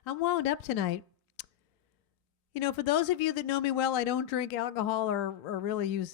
I'm wound up tonight. You know, for those of you that know me well, I don't drink alcohol or really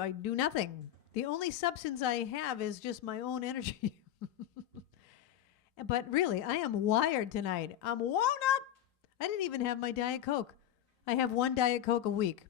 I do nothing. The only substance I have is just my own energy. But really, I am wired tonight. I'm wound up. I didn't even have my Diet Coke. I have one Diet Coke a week.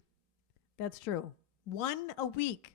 That's true. One a week.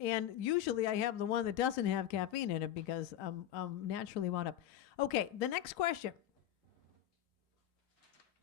And usually I have the one that doesn't have caffeine in it because I'm naturally wound up. Okay, the next question.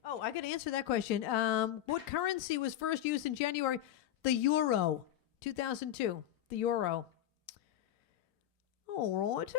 Oh, I got to answer that question. What currency was first used in January? The euro, 2002. The euro. All righty.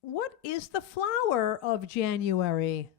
What is the flower of January?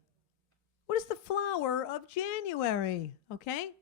What is the flower of January? Okay.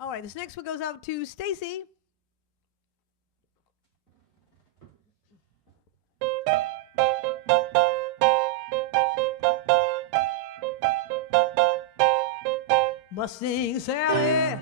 All right, this next one goes out to Stacy. Mustang Sally,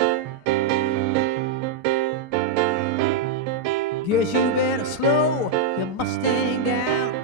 guess you better slow your Mustang down.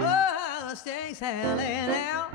Oh, Mustang Sally now,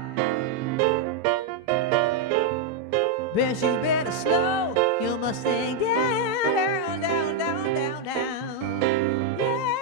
guess you better slow your Mustang down, down, down, down, down, down. Yeah,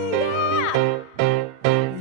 yeah.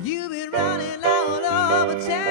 You've been running all over town.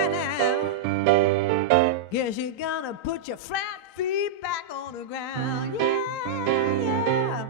Guess you're gonna put your flat feet back on the ground. Yeah, yeah.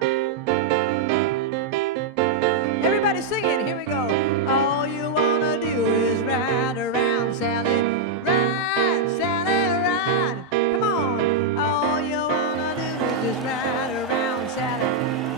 Everybody sing it. Here we go. All you wanna do is ride around, Sally. Ride, Sally, ride. Come on. All you wanna do is just ride around, Sally.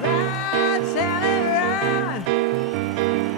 Ride, Sally, ride.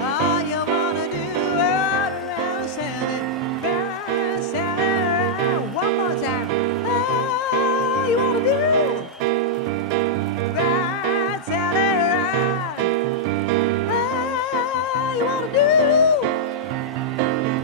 All you wanna do is ride around, Sally. Ride, Sally, ride. One more time. All you wanna do. Ride, Sally, ride. All you wanna do.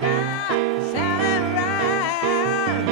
Ride, Sally, ride.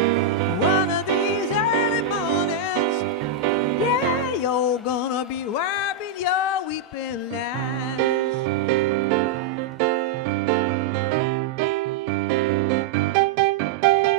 One of these early mornings, yeah, you're gonna be wiping your weeping eyes.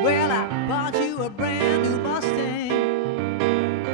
Well, I bought you a brand new Mustang,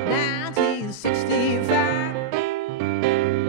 1965.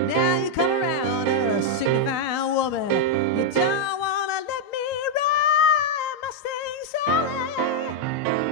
Now you come around a signifying woman. You don't wanna let me ride Mustang Sally.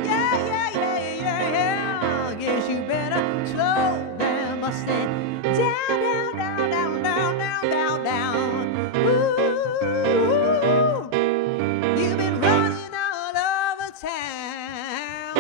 Yeah, yeah, yeah, yeah, yeah. Guess you better slow down, Mustang. Down, down, down, down, down, down, down, down. Ooh, you've been running all over town.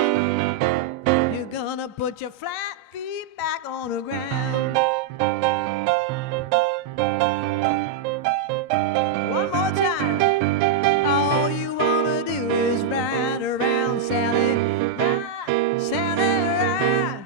You're gonna put your flat feet back on the ground. One more time. All you wanna do is ride around, Sally. Ride, Sally, ride.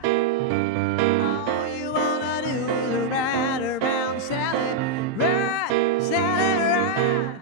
All you wanna do is ride around, Sally. Ride, Sally, ride.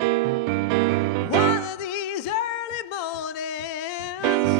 One of these early mornings,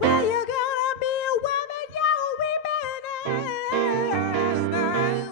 well, you're gonna be warming your weeping eyes.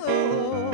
Oh,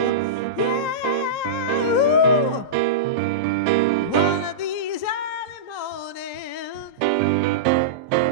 yeah, ooh. One of these early mornings,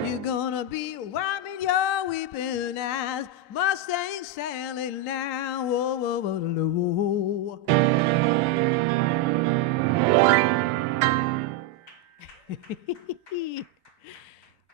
you're gonna be wiping your weeping eyes. Mustang Sally now. Whoa, whoa, whoa, whoa.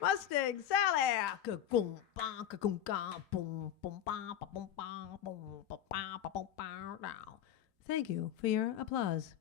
Mustang Sally. Thank you for your applause.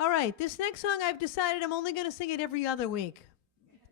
All right, this next song I've decided I'm only going to sing it every other week.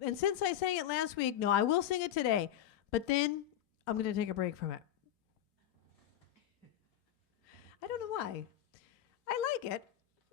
And since I sang it last week, no, I will sing it today. But then I'm going to take a break from it. I don't know why. I like it.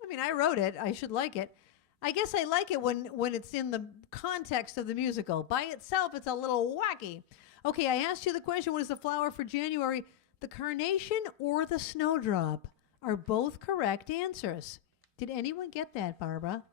I mean, I wrote it. I should like it. I guess I like it when it's in the context of the musical. By itself, it's a little wacky. Okay, I asked you the question, what is the flower for January? The carnation or the snowdrop are both correct answers. Did anyone get that, Barbara?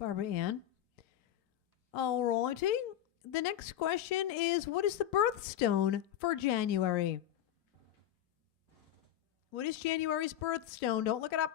Barbara Ann? All righty. The next question is, what is the birthstone for January? What is January's birthstone? Don't look it up.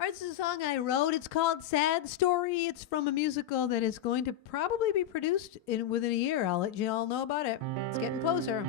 All right, this is a song I wrote. It's called Sad Story. It's from a musical that is going to probably be produced within a year. I'll let you all know about it. It's getting closer.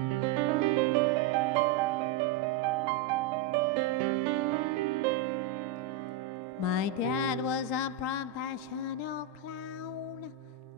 My dad was a professional clown,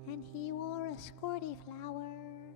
and he wore a squirty flower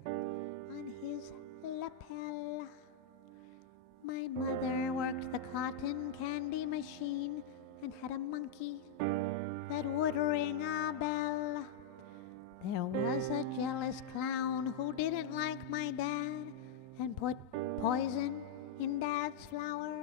on his lapel. My mother worked the cotton candy machine and had a monkey that would ring a bell. There was a jealous clown who didn't like my dad and put poison in Dad's flower.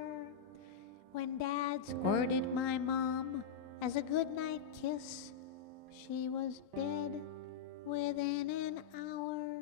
When Dad squirted my mom as a goodnight kiss, she was dead within an hour.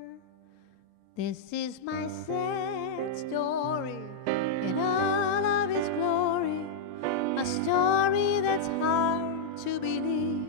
This is my sad story in all of its glory, a story that's hard to believe.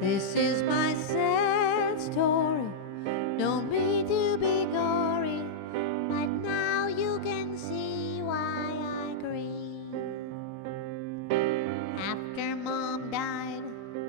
This is my sad story, don't mean to be gory, but now you can see why I grieve. After Mom died,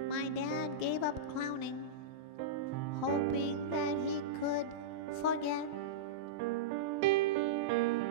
my dad gave up clowning, hoping that he could forget.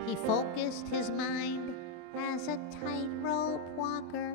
He focused his mind as a tightrope walker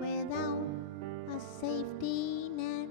without a safety net.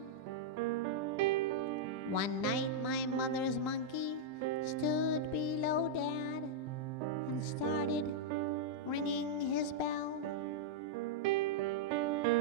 One night my mother's monkey stood below Dad and started ringing his bell.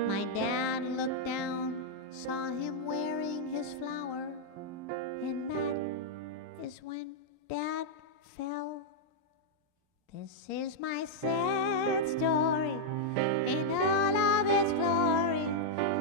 My dad looked down, saw him wearing his flower, and that is when Dad fell. This is my sad story in all of its glory,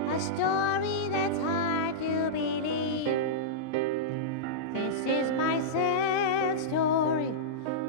a story that's hard to believe. This is my sad story,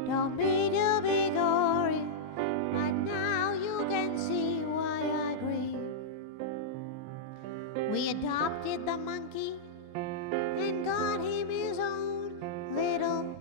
don't mean to be gory, but now you can see why I grieve. We adopted the monkey and got him his own little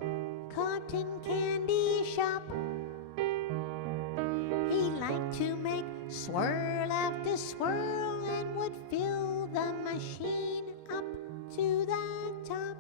cotton candy shop. He liked to make swirl after swirl and would fill the machine up to the top.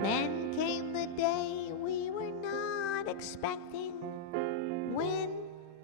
Then came the day we were not expecting, when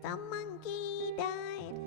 the monkey died.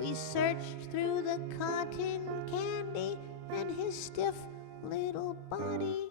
We searched through the cotton candy and his stiff little body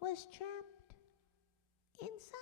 was trapped inside.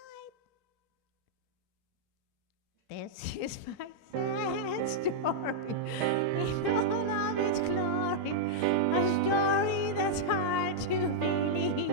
This is my sad story in all of its glory, a story that's hard to believe.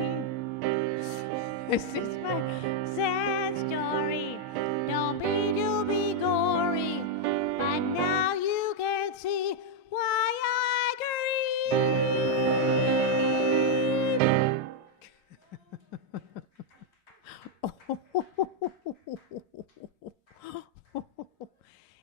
This is my sad story, don't mean to be gory, but now you can see why I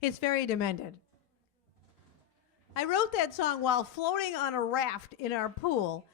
It's very demented. I wrote that song while floating on a raft in our pool.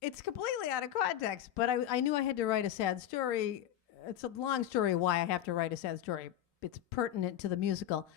It's completely out of context, but I knew I had to write a sad story. It's a long story why I have to write a sad story. It's pertinent to the musical.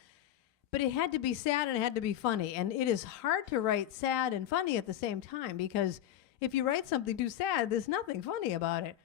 But it had to be sad and it had to be funny. And it is hard to write sad and funny at the same time, because if you write something too sad, there's nothing funny about it.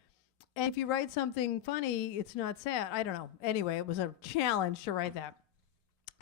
And if you write something funny, it's not sad. I don't know. Anyway, it was a challenge to write that.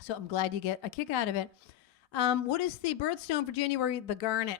So I'm glad you get a kick out of it. What is the birthstone for January? The garnet.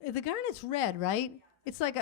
The garnet's red, right? It's like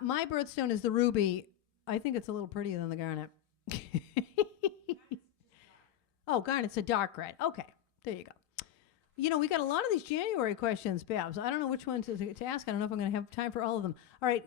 my birthstone is the ruby. I think it's a little prettier than the garnet. Oh, garnet's a dark red. Okay, there you go. You know, we got a lot of these January questions, Babs. I don't know which one to ask. I don't know if I'm going to have time for all of them. All right.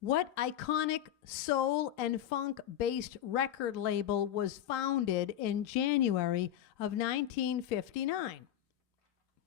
What iconic soul and funk-based record label was founded in January of 1959?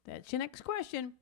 That's your next question.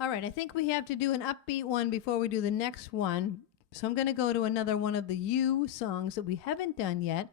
All right, I think we have to do an upbeat one before we do the next one. So I'm going to go to another one of the You songs that we haven't done yet.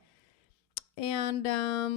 And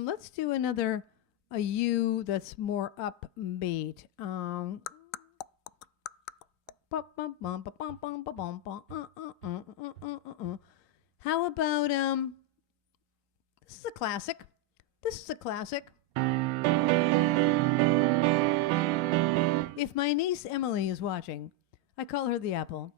let's do another a You that's more upbeat. How about this is a classic. This is a classic. If my niece Emily is watching, I call her the apple.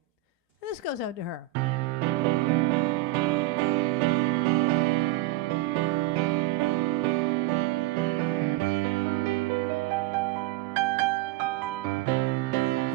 And this goes out to her.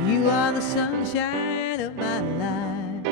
You are the sunshine of my life.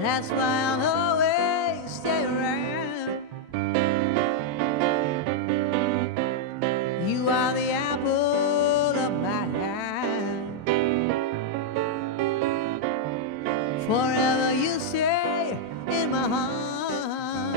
That's why I'll always stay around. Forever you stay in my heart.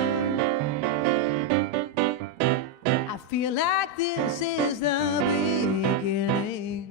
I feel like this is the beginning,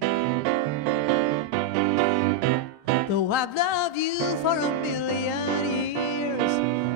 though I've loved you for a million years.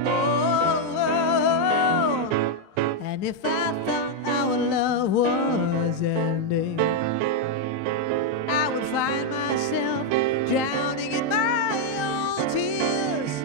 Oh, and if I thought our love was ending, I would find myself drowning in my own tears.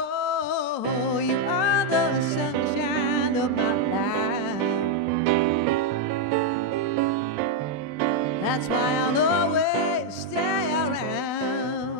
Oh, you are the sunshine of my life. That's why I'll always stay around.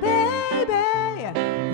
Baby,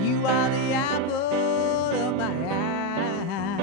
you are the apple of my eye.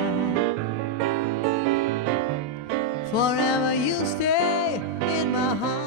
Forever you stay in my heart.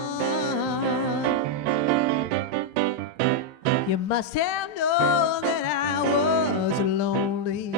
You must have known that I was lonely,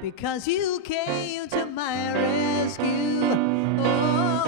because you came to my rescue. Oh,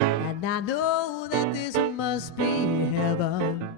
and I know that this must be heaven.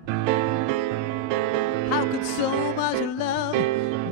How could so much love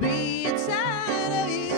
be inside of you?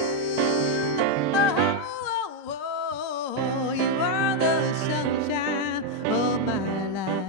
Oh, you are the sunshine of my life.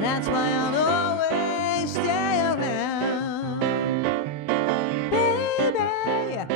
That's why I'll always stay around. Baby,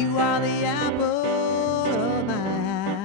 you are the apple of my eye.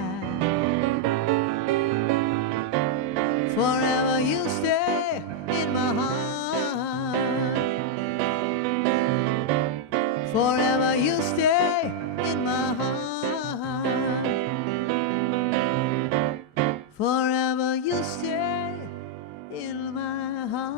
Forever you stay in my heart. Forever you stay in my heart. Forever you stay in my heart.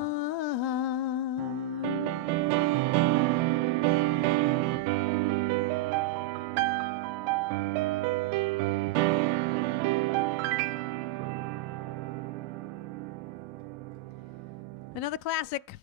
Another classic.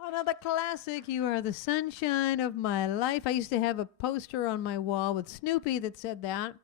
Another classic. You are the sunshine of my life. I used to have a poster on my wall with Snoopy that said that.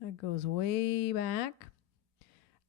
That goes way back.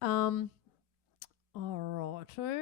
All righty.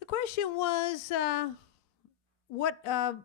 The question was, what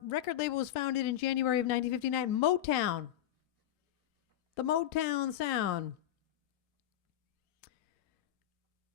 record label was founded in January of 1959? Motown. The Motown sound.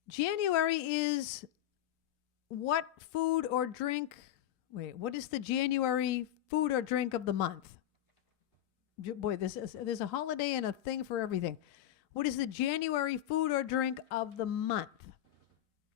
January is what food or drink? Wait, what is the January food or drink of the month? Boy, there's a holiday and a thing for everything. What is the January food or drink of the month?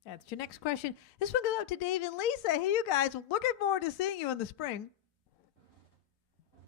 That's your next question. This one goes out to Dave and Lisa. Hey, you guys, looking forward to seeing you in the spring.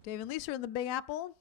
Dave and Lisa are in the Big Apple.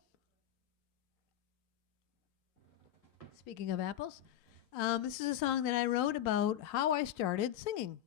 Speaking of apples. This is a song that I wrote about how I started singing.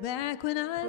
Back when I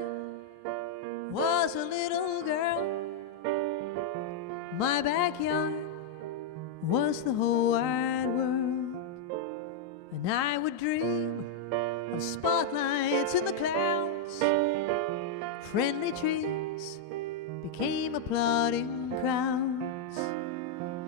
was a little girl, my backyard was the whole wide world, and I would dream of spotlights in the clouds. Friendly trees became applauding crowds,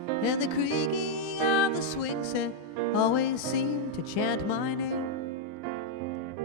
and the creaking of the swing set always seemed to chant my name.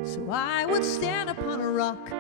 So I would stand upon a rock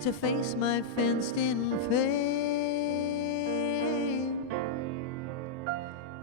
to face my fenced-in fame,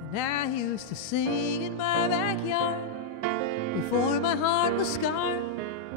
and I used to sing in my backyard before my heart was scarred,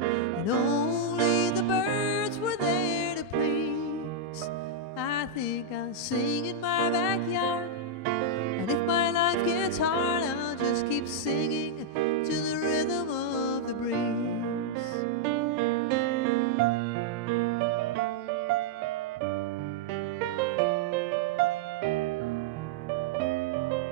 and only the birds were there to please. I think I'll sing in my backyard, and if my life gets hard, I'll just keep singing to the rhythm of the breeze.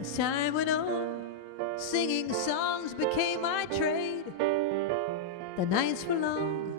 As time went on, singing songs became my trade. The nights were long,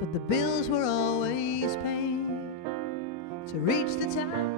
but the bills were always paid. To reach the top,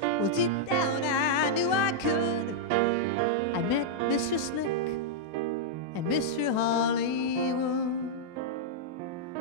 well, deep down I knew I could. I met Mr. Slick and Mr. Hollywood.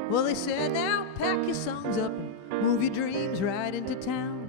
Well, they said, now pack your songs up and move your dreams right into town.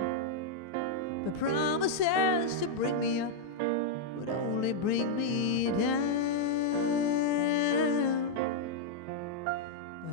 The promises to bring me up would only bring me down.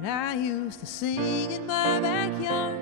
But I used to sing in my backyard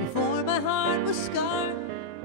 before my heart was scarred,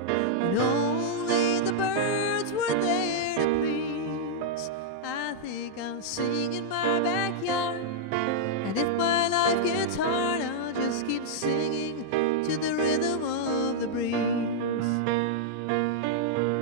and only the birds were there to please. I think I'll sing in my backyard, and if my life gets hard, I'll just keep singing to the rhythm of the breeze.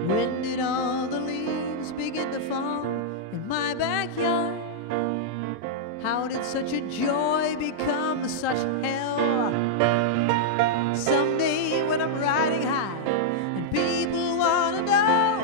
When did all the leaves begin to fall in my backyard? How did such a joy become such hell? Someday when I'm riding high and people want to know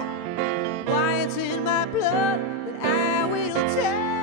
why it's in my blood, that I will tell.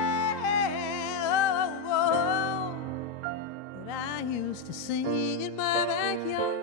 That I used to sing in my backyard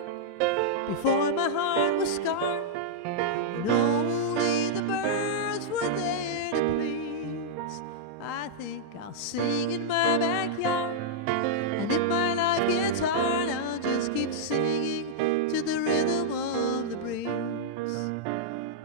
before my heart was scarred, and only the birds were there to please. I think I'll sing in my backyard, and if my life gets hard, I'll just keep singing to the rhythm of the breeze.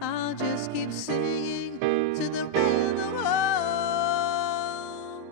I'll just keep singing to the rhythm of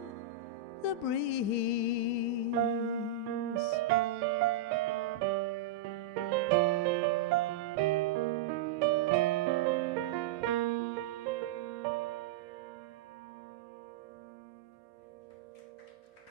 the breeze.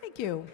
Thank you.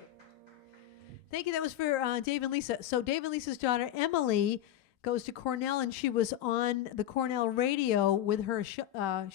Thank you. That was for Dave and Lisa. So Dave and Lisa's daughter, Emily, goes to Cornell, and she was on the Cornell radio with her. She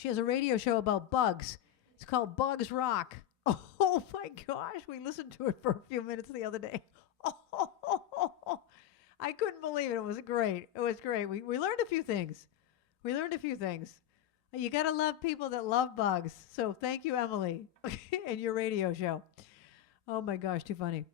has a radio show about bugs. It's called Bugs Rock. Oh, my gosh. We listened to it for a few minutes the other day. Oh, I couldn't believe it. It was great. It was great. We learned a few things. You got to love people that love bugs. So thank you, Emily, and your radio show. Oh, my gosh, too funny.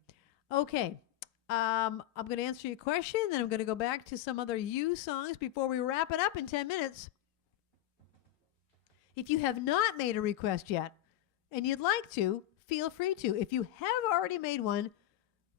Okay, I'm going to answer your question, then I'm going to go back to some other You songs before we wrap it up in 10 minutes. If you have not made a request yet, and you'd like to, feel free to. If you have already made one,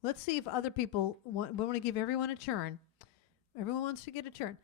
let's see if other people want. We want to give everyone a turn. Everyone wants to get a turn.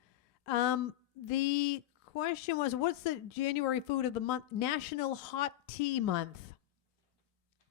The question was, what's the January food of the month? National Hot Tea Month.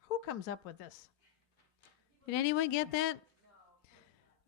Who comes up with this? Did anyone get that? No.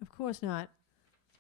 Of course not.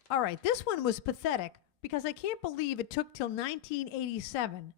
All right, this one was pathetic because I can't believe it took till 1987.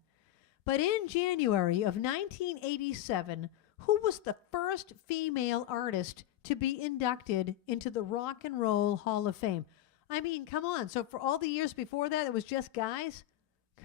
But in January of 1987, who was the first female artist to be inducted into the Rock and Roll Hall of Fame? I mean, come on. So for all the years before that, it was just guys?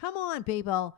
Come on, people.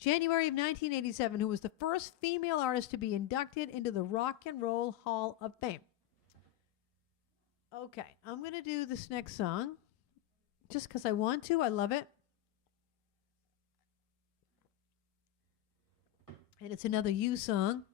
January of 1987, who was the first female artist to be inducted into the Rock and Roll Hall of Fame? Okay, I'm going to do this next song just because I want to. I love it. And it's another You song.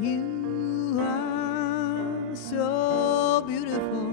You are so beautiful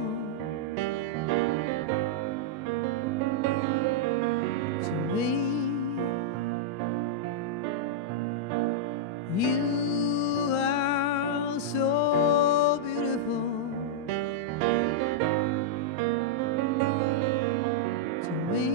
to me. You are so beautiful to me.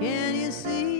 Can you see?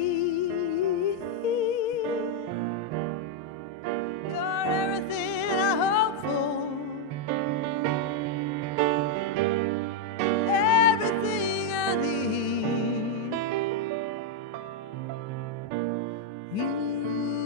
You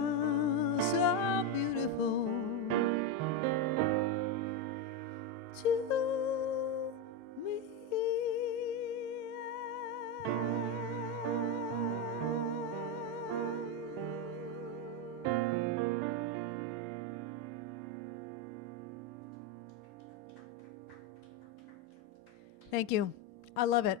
Thank you. I love it.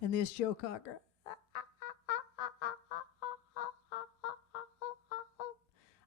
And there's Joe Cocker.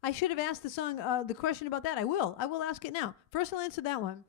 I should have asked the question about that. I will ask it now. First, I'll answer that one.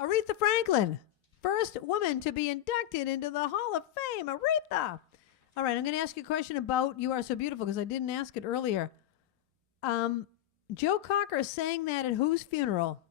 Aretha Franklin, first woman to be inducted into the Hall of Fame. Aretha. All right, I'm going to ask you a question about You Are So Beautiful because I didn't ask it earlier. Joe Cocker sang that at whose funeral?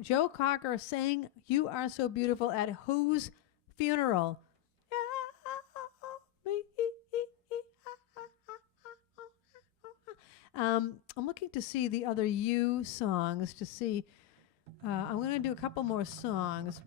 Joe Cocker sang You Are So Beautiful at whose funeral? I'm looking to see the other You songs to see. I'm going to do a couple more songs.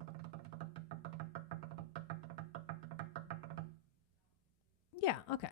Yeah, okay.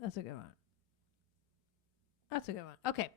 That's a good one. Okay.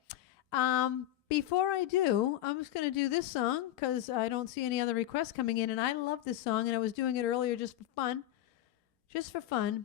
Before I do, I'm just going to do this song because I don't see any other requests coming in, and I love this song, and I was doing it earlier just for fun.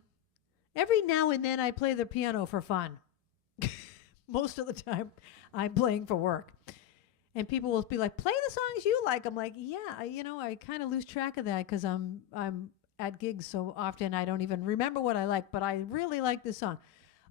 Every now and then I play the piano for fun. Most of the time I'm playing for work. And people will be like, play the songs you like. I'm like, yeah, I kind of lose track of that because I'm at gigs so often I don't even remember what I like, but I really like this song.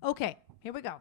Okay, here we go.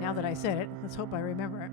Now that I said it, let's hope I remember it.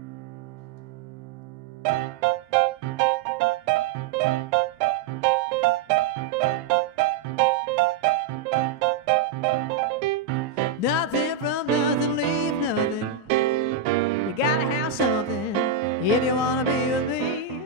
Nothing from nothing, leave nothing. You gotta have something if you wanna be with me.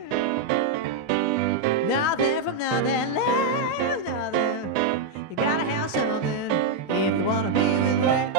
Nothing from nothing, leave nothing. You gotta have something if you wanna be with me.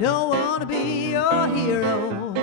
Don't wanna be your hero,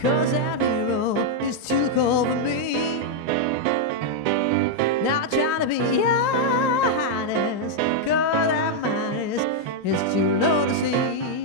'cause that hero is too cold for me. Not trying to be your highness, 'cause that minus is too low to see.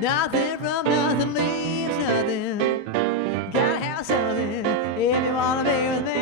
Nothing from nothing leaves nothing. Gotta have something if you wanna be with me.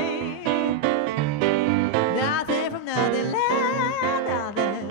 Nothing from nothing, left nothing.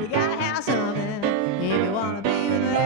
You gotta have something if you wanna be with me.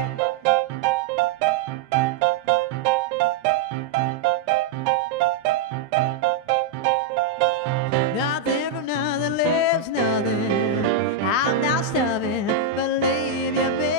Nothing from nothing lives nothing. I'm not stuffing, believe you me.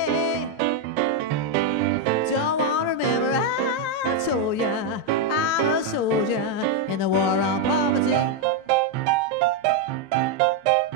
Don't want to remember I told ya I'm a soldier in the war on poverty.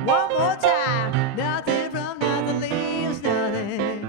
One more time. Nothing from nothing leaves nothing.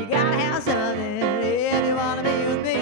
You gotta have something if you wanna be with me.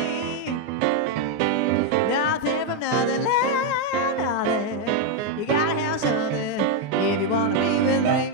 Nothing from nothing, left nothing. You gotta have something if you wanna be with me.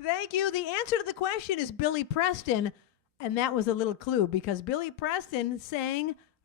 Thank you. The answer to the question is Billy Preston, and that was a little clue because Billy Preston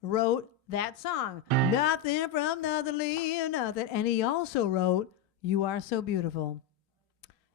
wrote that song. Nothing from nothing, leave nothing. And he also wrote You Are So Beautiful.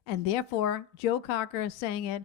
And therefore, Joe Cocker sang it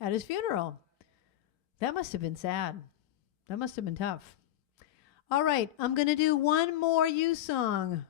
at his funeral. That must have been sad. That must have been tough. All right, I'm going to do one more You song.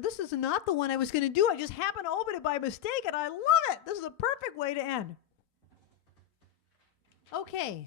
This is not the one I was going to do. I just happened to open it by mistake, and I love it. This is a perfect way to end. Okay.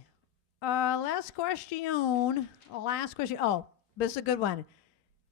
Last question. Oh, this is a good one.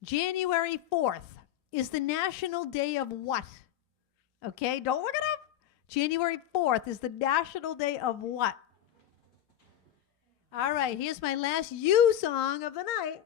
January 4th is the National Day of what? Okay, don't look it up. January 4th is the National Day of what? All right, here's my last You song of the night.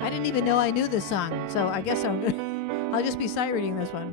I didn't even know I knew this song, so I guess I'll just be sight reading this one.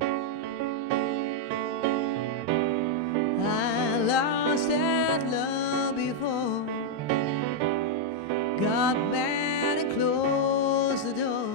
I lost that love before, got mad and closed the door,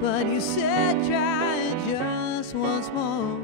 but you said try it just once more.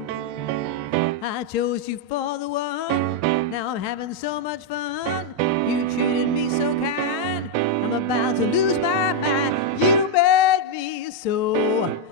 I chose you for the one. Now I'm having so much fun. You treated me so kind. I'm about to lose my mind. You made me so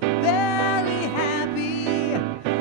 very happy.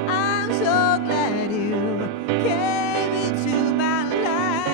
I'm so glad you came into my life.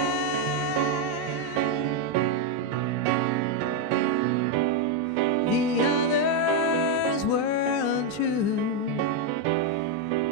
The others were untrue,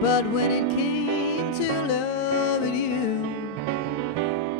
but when it came to loving you,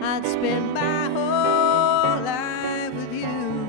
I'd spend my whole life with you.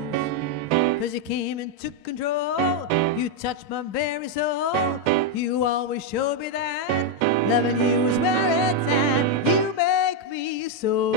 'Cause you came and took control. You touched my very soul. You always showed me that loving you was where it's at. You make me so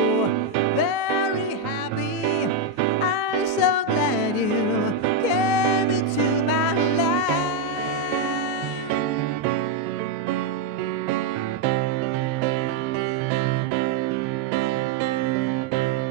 very happy. I'm so glad you came into my life.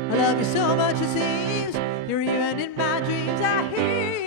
I love you so much it seems. You're even in my dreams. I hear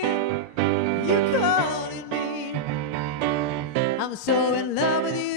you calling me. I'm so in love with you.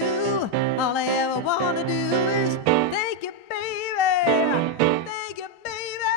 All I ever want to do is thank you, baby. Thank you, baby.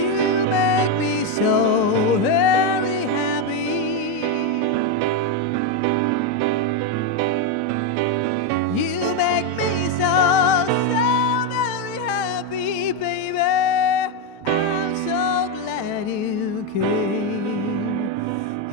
You make me so very happy. You make me so very happy, baby. I'm so glad you came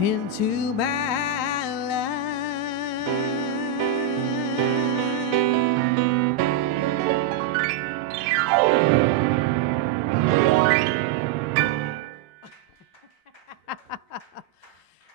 into my life.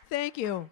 Thank you.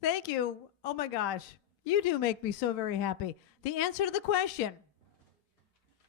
Thank you. Oh my gosh. You do make me so very happy. The answer to the question,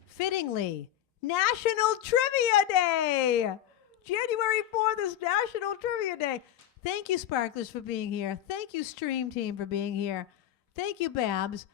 fittingly, National Trivia Day. January 4th is National Trivia Day. Thank you, Sparklers, for being here. Thank you, Stream Team, for being here. Thank you, Babs.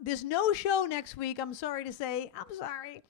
There's no show next week. I'm sorry to say. I'm sorry.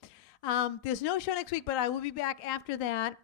There's no show next week, but I will be back after that.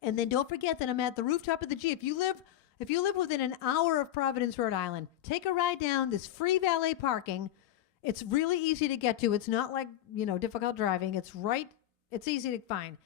And then don't forget that I'm at the rooftop of the G. If you live within an hour of Providence, Rhode Island, take a ride down. There's free valet parking. It's really easy to get to. It's not like, difficult driving. It's easy to find.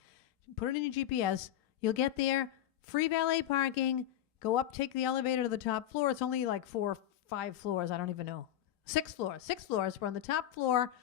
Put it in your GPS. You'll get there. Free valet parking. Go up, take the elevator to the top floor. It's only like 4 or 5 floors. I don't even know. 6 floors. 6 floors. We're on the top floor.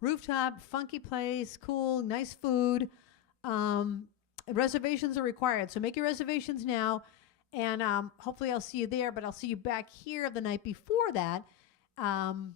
Rooftop, funky place, cool, nice food. Reservations are required. So make your reservations now. And hopefully I'll see you there, but I'll see you back here the night before that. And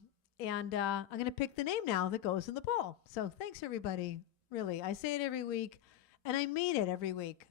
I'm going to pick the name now that goes in the poll. So thanks, everybody. Really, I say it every week, and I mean it every week.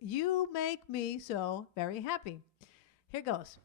You make me so very happy. Here goes.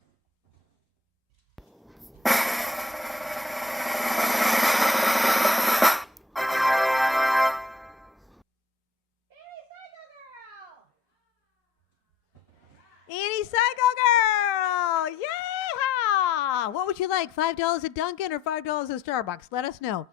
Annie Psycho Girl! Yeah! What would you like? $5 at Dunkin' or $5 at Starbucks? Let us know.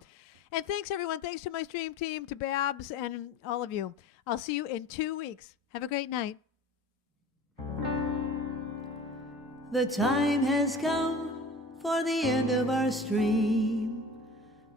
And thanks, everyone. Thanks to my stream team, to Babs, and all of you. I'll see you in 2 weeks. Have a great night. The time has come for the end of our stream,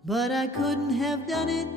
but I couldn't have done it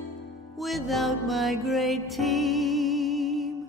without my great team.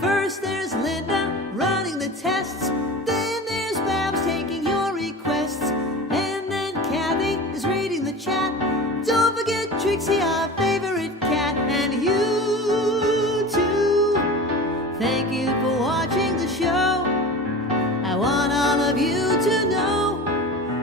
First there's Linda running the tests, then there's Babs taking your requests, and then Kathy is reading the chat. Don't forget Trixie, our favorite cat, and you too. Thank you for watching the show. I want all of you to know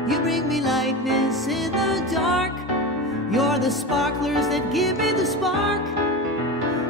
you bring me lightness in the dark. You're the sparklers that give me the spark,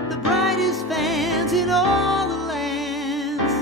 the brightest fans in all the lands.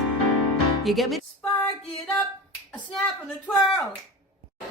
You get me? Spark it up, a snap and a twirl.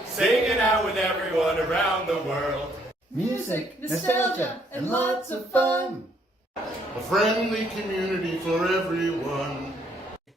Singing out with everyone around the world. Music, nostalgia, and lots of fun. A friendly community for everyone.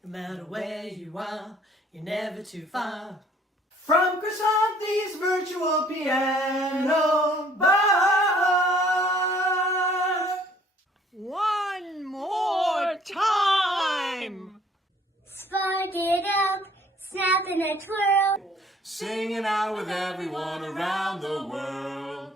No matter where you are, you're never too far From Krisanthi's virtual piano bar. One more time. in a twirl. Singing out with everyone around the world.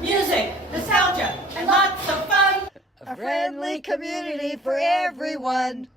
Music, nostalgia, and lots of fun. A friendly community for everyone.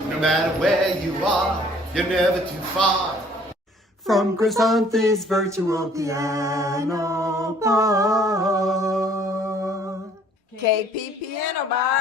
No matter where you are, you're never too far. From Krisanthi's virtual piano bar. KP Piano Bar.